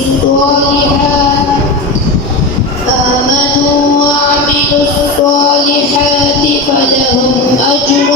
الصالحات فلهم أجر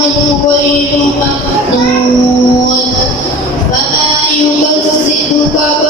غير ممنون فما يكذبك بعد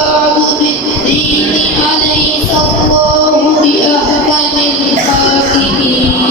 بالدين أليس الله بأحكم الحاكمين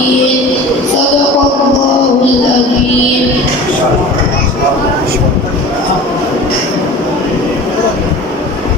صدق الله العظيم.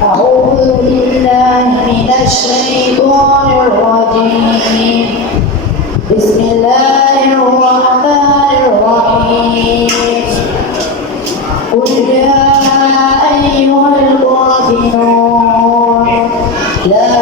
أعوذ بالله من الشيطان الرجيم بسم الله الرحمن الرحيم قل يا أيها الكافرون لا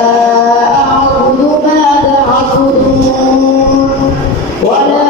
أعبد ما تعبدون ولا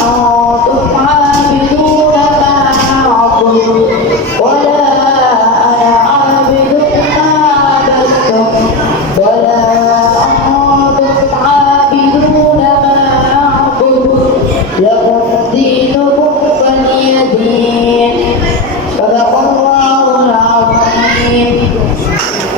أنتم عابدون ما أعبد ولا أنا عابد ما عبدتم ولا أنتم عابدون ما أعبد لكم دينكم ولي دين صدق الله العظيم.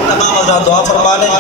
تمام حضرات دعا فرما لیں.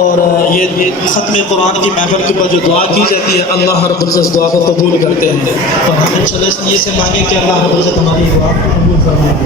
اور یہ ختم قرآن کی محفل کے اوپر جو دعا کی جاتی ہے اللہ رب العزت دعا کو قبول کرتے ہیں، اور ہم انشاءاللہ اس نیت سے مانگیں کہ اللہ رب العزت ہماری دعا کو قبول فرمائے.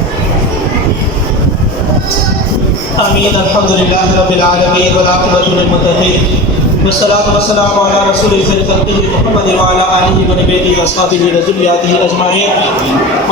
آمین. الحمدللہ رب العالمین والعاقبۃ للمتقین والصلاة والسلام على رسول خلقه محمد وعلى آله ونبيه وأصحابه وذريته أجمعين.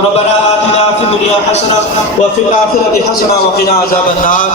ربنا آتنا في الدنيا حسنة وفي الآخرة حسنة وقنا عذاب النار.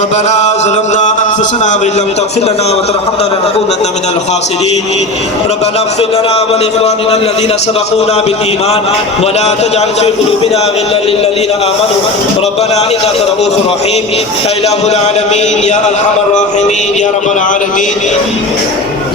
ربنا ظلمنا أنفسنا وإن لم تغفر لنا وترحمنا لنكونن من الخاسرين. ربنا اغفر لنا ولإخواننا الذين سبقونا بالإيمان ولا تجعل في قلوبنا غلا للذين آمنوا ربنا إنك رؤوف رحيم. يا إله العالمين يا أرحم الراحمين يا رب العالمين.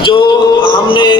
جو ہم نے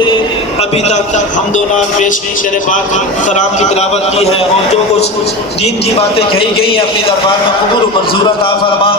ابھی تک حمد و نعت پیش کی، شعر پاک کلام کی تلاوت کی ہے، اور جو کچھ دین کی باتیں کہی گئی ہیں اپنی دربار میں قبول و منظور عطا فرما.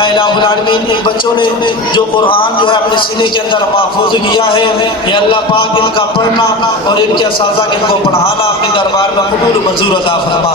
اے الہ العالمین، ان بچوں نے جو قرآن جو ہے اپنے سینے کے اندر محفوظ کیا ہے، یا اللہ پاک ان کا پڑھنا اور ان کے اساتذہ ان کو پڑھانا اپنی دربار میں قبول و منظور عطا فرما.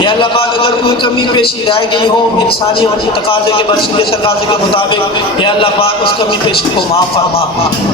یا اللہ پاک اگر کوئی کمی پیشی رہ گئی ہو انسانی اور تقاضے کے بشریت تقاضے کے مطابق، یا اللہ پاک اس کمی پیشی کو معاف فرما.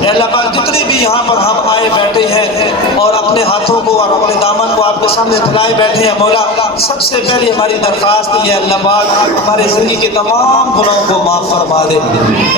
یا اللہ پاک جتنے بھی یہاں پر ہم آئے بیٹھے ہیں اور اپنے ہاتھوں کو اور اپنے دامن کو آپ کے سامنے پھیلائے بیٹھے ہیں، مولا سب سے پہلے ہماری درخواست یہ ہے اللہ پاک ہمارے زندگی کے تمام گناہوں کو معاف فرما دے.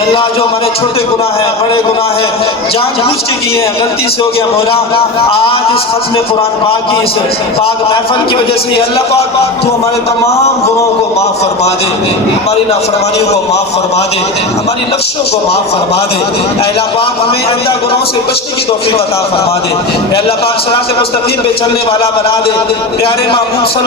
اللہ جو ہمارے چھوٹے گناہ ہیں، بڑے گناہ ہیں، جان بوجھ کے کیے ہیں، غلطی سے ہو گیا، مولا آج اس ختم قرآن پاک کی اس پاک محفل کی وجہ سے اللہ پاک تو ہمارے تمام گناہوں کو معاف فرما دے، ہماری نافرمانیوں کو معاف فرما دے، ہماری نفسوں کو معاف فرما دے. اے اللہ پاک ہمیں آئندہ گناہوں سے بچنے کی توفیق عطا فرما دے. اے اللہ پاک صراط مستقیم پہ چلنے والا بنا دے. پیارے محبوب صلی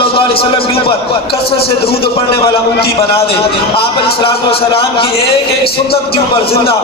اللہ علیہ وسلم کے اوپر کثرت سے درود پڑھنے والا امتی بنا دے. آپ علیہ الصلوۃ والسلام کی ایک ایک سنت کے اوپر زندہ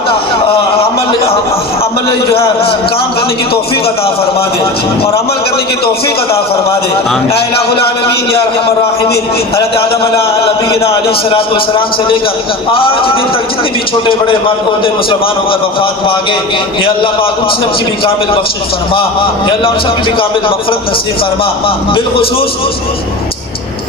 عمل جو ہے کام کرنے کی توفیق عطا فرما دے اور عمل کرنے کی توفیق عطا فرما دے. اے الہ العالمین یا ارحم الراحمین، حضرت آدم علیہ نبینا علیہ الصلوۃ والسلام سے لے کر آج دن تک جتنے بھی چھوٹے بڑے مرد عورتیں مسلمان ہو کر وفات پا گئے، یا اللہ پاک ان سب کی بھی کامل بخشش فرما. یا اللہ ان سب کی بھی کامل مغفرت نصیب فرما. بالخصوص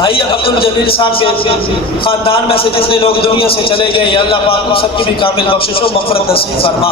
آئیے عبد الجلیل صاحب کے خاندان میں سے جتنے لوگ دنیا سے چلے گئے، یا اللہ پاک ان سب کی بھی کامل بخشش و مغفرت نصیب فرما.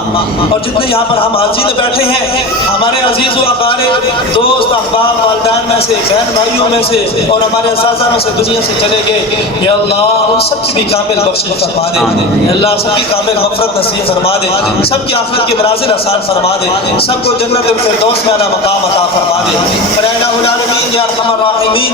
اور جتنے یہاں پر ہم حاضرین بیٹھے ہیں، ہمارے عزیز و اقارب، دوست، احباب، والدین میں سے، بہن بھائیوں میں سے اور ہمارے اساتذہ میں سے دنیا سے چلے گئے، یا اللہ ان سب کی بھی کامل بخشش فرما دے. یا اللہ سب کی کامل مغفرت نصیب فرما دے، سب کی آخرت کے منازل آسان فرما دے، سب کو جنت الفردوس میں اعلیٰ مقام عطا فرما دے. الہ العالمین یا ارحم الراحمین،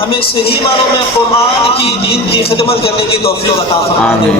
ہمیں صحیح معنوں میں قرآن کی دین کی خدمت کرنے کی توفیق عطا فرما دے.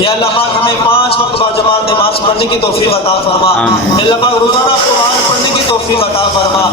یا اللہ پاک ہمیں 5 وقت با جماعت نماز پڑھنے کی توفیق عطا فرما. یا اللہ پاک روزانہ قرآن پڑھنے کی توفیق عطا فرما.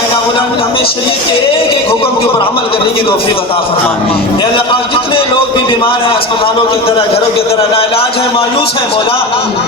الہ العالمین ہمیں شریعت کے ایک ایک حکم کے اوپر عمل کرنے کی توفیق عطا فرما. یا اللہ پاک جتنے لوگ بھی بیمار ہیں، اسپتالوں کے اندر، گھروں کے اندر لاعلاج ہیں، مایوس ہیں، مولا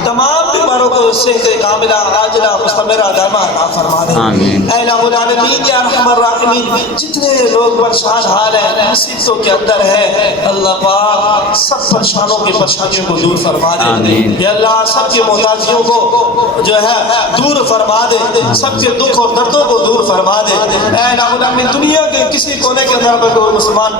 تمام بیماروں کو صحت کاملہ عاجلہ مستمرہ دائمہ عطا فرما دے. الہ العالمین یا ارحم الراحمین، جتنے لوگ پریشان حال ہیں، مصیبتوں کے اندر ہے، اللہ پاک سب پریشانوں کی پریشانیوں کو دور فرما دے. یا اللہ سب کی محتاجیوں کو جو ہے دور فرما دے، سب کے دکھ اور دردوں کو دور فرما دے. اے الہ العالمین دنیا کے کسی کونے کے اندر پر کوئی مسلمان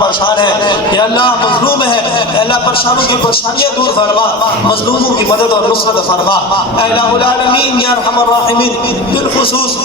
پریشان ہے، یا اللہ مظلوم ہے، اے اللہ پریشانوں کی پریشانیاں دور فرما، مظلوموں کی مدد اور نصرت فرما. اے الہ العالمین یا ارحم الراحمین، بالخصوص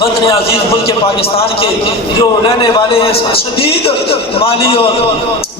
وطن عزیز ملک پاکستان کے جو رہنے والے ہیں، شدید مالی اور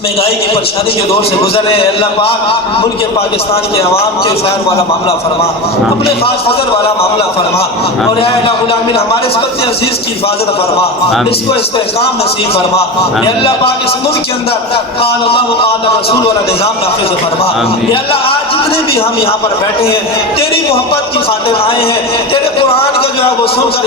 مہنگائی کی پریشانی کے دور سے گزر رہے ہیں، اللہ پاک ملک پاکستان کے عوام کے خیر والا معاملہ فرما، اپنے خاص فضل والا معاملہ فرما. اور اے الہ العالمین ہمارے اس وطن عزیز کی حفاظت فرما، اس کو استحکام نصیب فرما. یا اللہ پاک اس ملک کے اندر قال اللہ قال رسول والا نظام نافذ فرما. یا اللہ آج جتنے بھی بھی ہم یہاں پر بیٹھے ہیں تیری محبت کی خاطر آئے ہیں, تیرے قرآن کا جو ہے وہ سن کر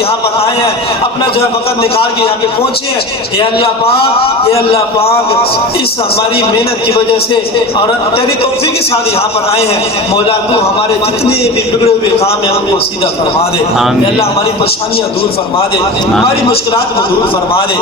یہاں پر آئے ہیں, اپنا جو ہے وقت نکال کے یہاں پہ پہنچے ہیں. اے اللہ پاک اس ہماری محنت کی وجہ سے اور تیری توفیق کے ساتھ یہاں پر آئے ہیں. مولا تو ہمارے جتنے بھی بگڑے ہوئے کام ہیں ان کو سیدھا فرما دے. اے اللہ ہماری پریشانیاں دور فرما دے, ہماری مشکلات کو دور فرما دے.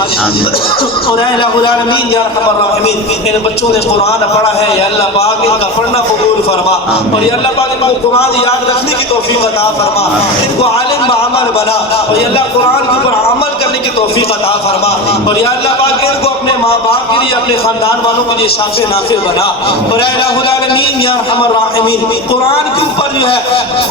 اور اے الہ العالمین یا ارحم الراحمین, ان بچوں نے قرآن پڑھا ہے یا اللہ پاک ان کا پڑھنا قبول فرما, اور یا اللہ پاک ان کو قرآن یاد رکھنے کی توفیق عطا فرما, ان کو عالم بعمل بنا, اور یا اللہ قرآن کے اوپر عمل کرنے کی توفیق عطا فرما, اور یا اللہ پاک ان کو اپنے ماں باپ کے لیے اپنے خاندان والوں کے لیے شافع نافع بنا. اور اے الہ العالمین یا ارحم الراحمین, قرآن کے اوپر جو ہے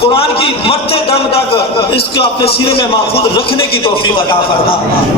قرآن کی مرتے دم تک اس کو اپنے سینے میں محفوظ رکھنے کی توفیق عطا فرما.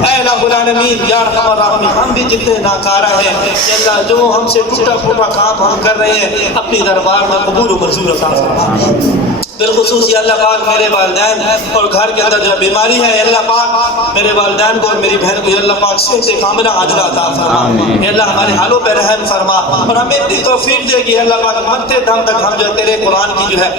اے الہ العالمین یا ارحم الراحمین, ہم بھی جتنے ناکارہ ہیں یا اللہ جو ہم سے ٹوٹا پھوٹا کام ہم کر رہے ہیں اپنی دربار میں قبول و منظور عطا فرما. بالخصوص یا اللہ پاک میرے والدین اور گھر کے اندر جو بیماری ہے, اللہ پاک میرے والدین کو اور میری بہن کو یا اللہ پاک صحت کاملہ عاجلہ عطا فرما. یا اللہ ہمارے حالوں پہ رحم فرما, اور ہمیں اتنی توفیق دے کہ اللہ پاک مرتے دم تک ہم جو تیرے قرآن کی جو ہے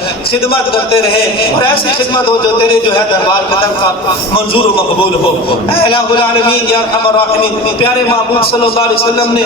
خدمت کرتے رہے, اور ایسی خدمت ہو جو تیرے جو ہے دربار کے طرف منظور و مقبول ہو. اے الہ العالمین یا ارحم الراحمین, پیارے محبوب صلی اللہ علیہ وسلم نے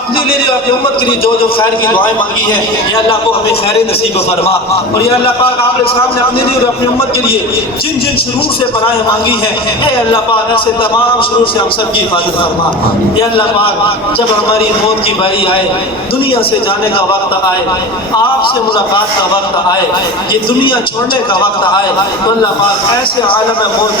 اپنے لیے اور اپنی امت کے لیے جو جو خیر کی دعائیں مانگی ہیں یا اللہ کو ہمیں خیر نصیب فرما. اور یا اللہ پاک آپ نے اپنے لیے اور اپنی امت کے لیے جن جن شرور سے پناہ مانگی ہے, اے اللہ پاک ایسے تمام شرور سے ہم سب کی حفاظت فرما. یا اللہ پاک جب ہماری موت کی باری آئے, دنیا سے جانے کا وقت آئے, آپ سے ملاقات کا وقت آئے, یہ دنیا چھوڑنے کا وقت آئے, تو اللہ پاک ایسے عالم موت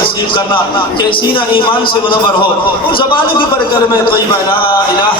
نصیب کرنا کہ سینہ ایمان سے منور ہو, اور زبانوں کے پر کلمہ طیبہ لا الہ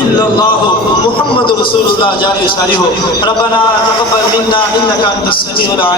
الا اللہ محمد رسول اللہ جاری ساری ہو. ربنا تقبل منا انک انت السمیع العلیم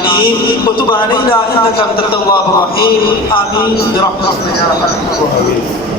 وتب علينا انك انت التواب الرحيم. امين برحمتك يا ارحم الراحمين.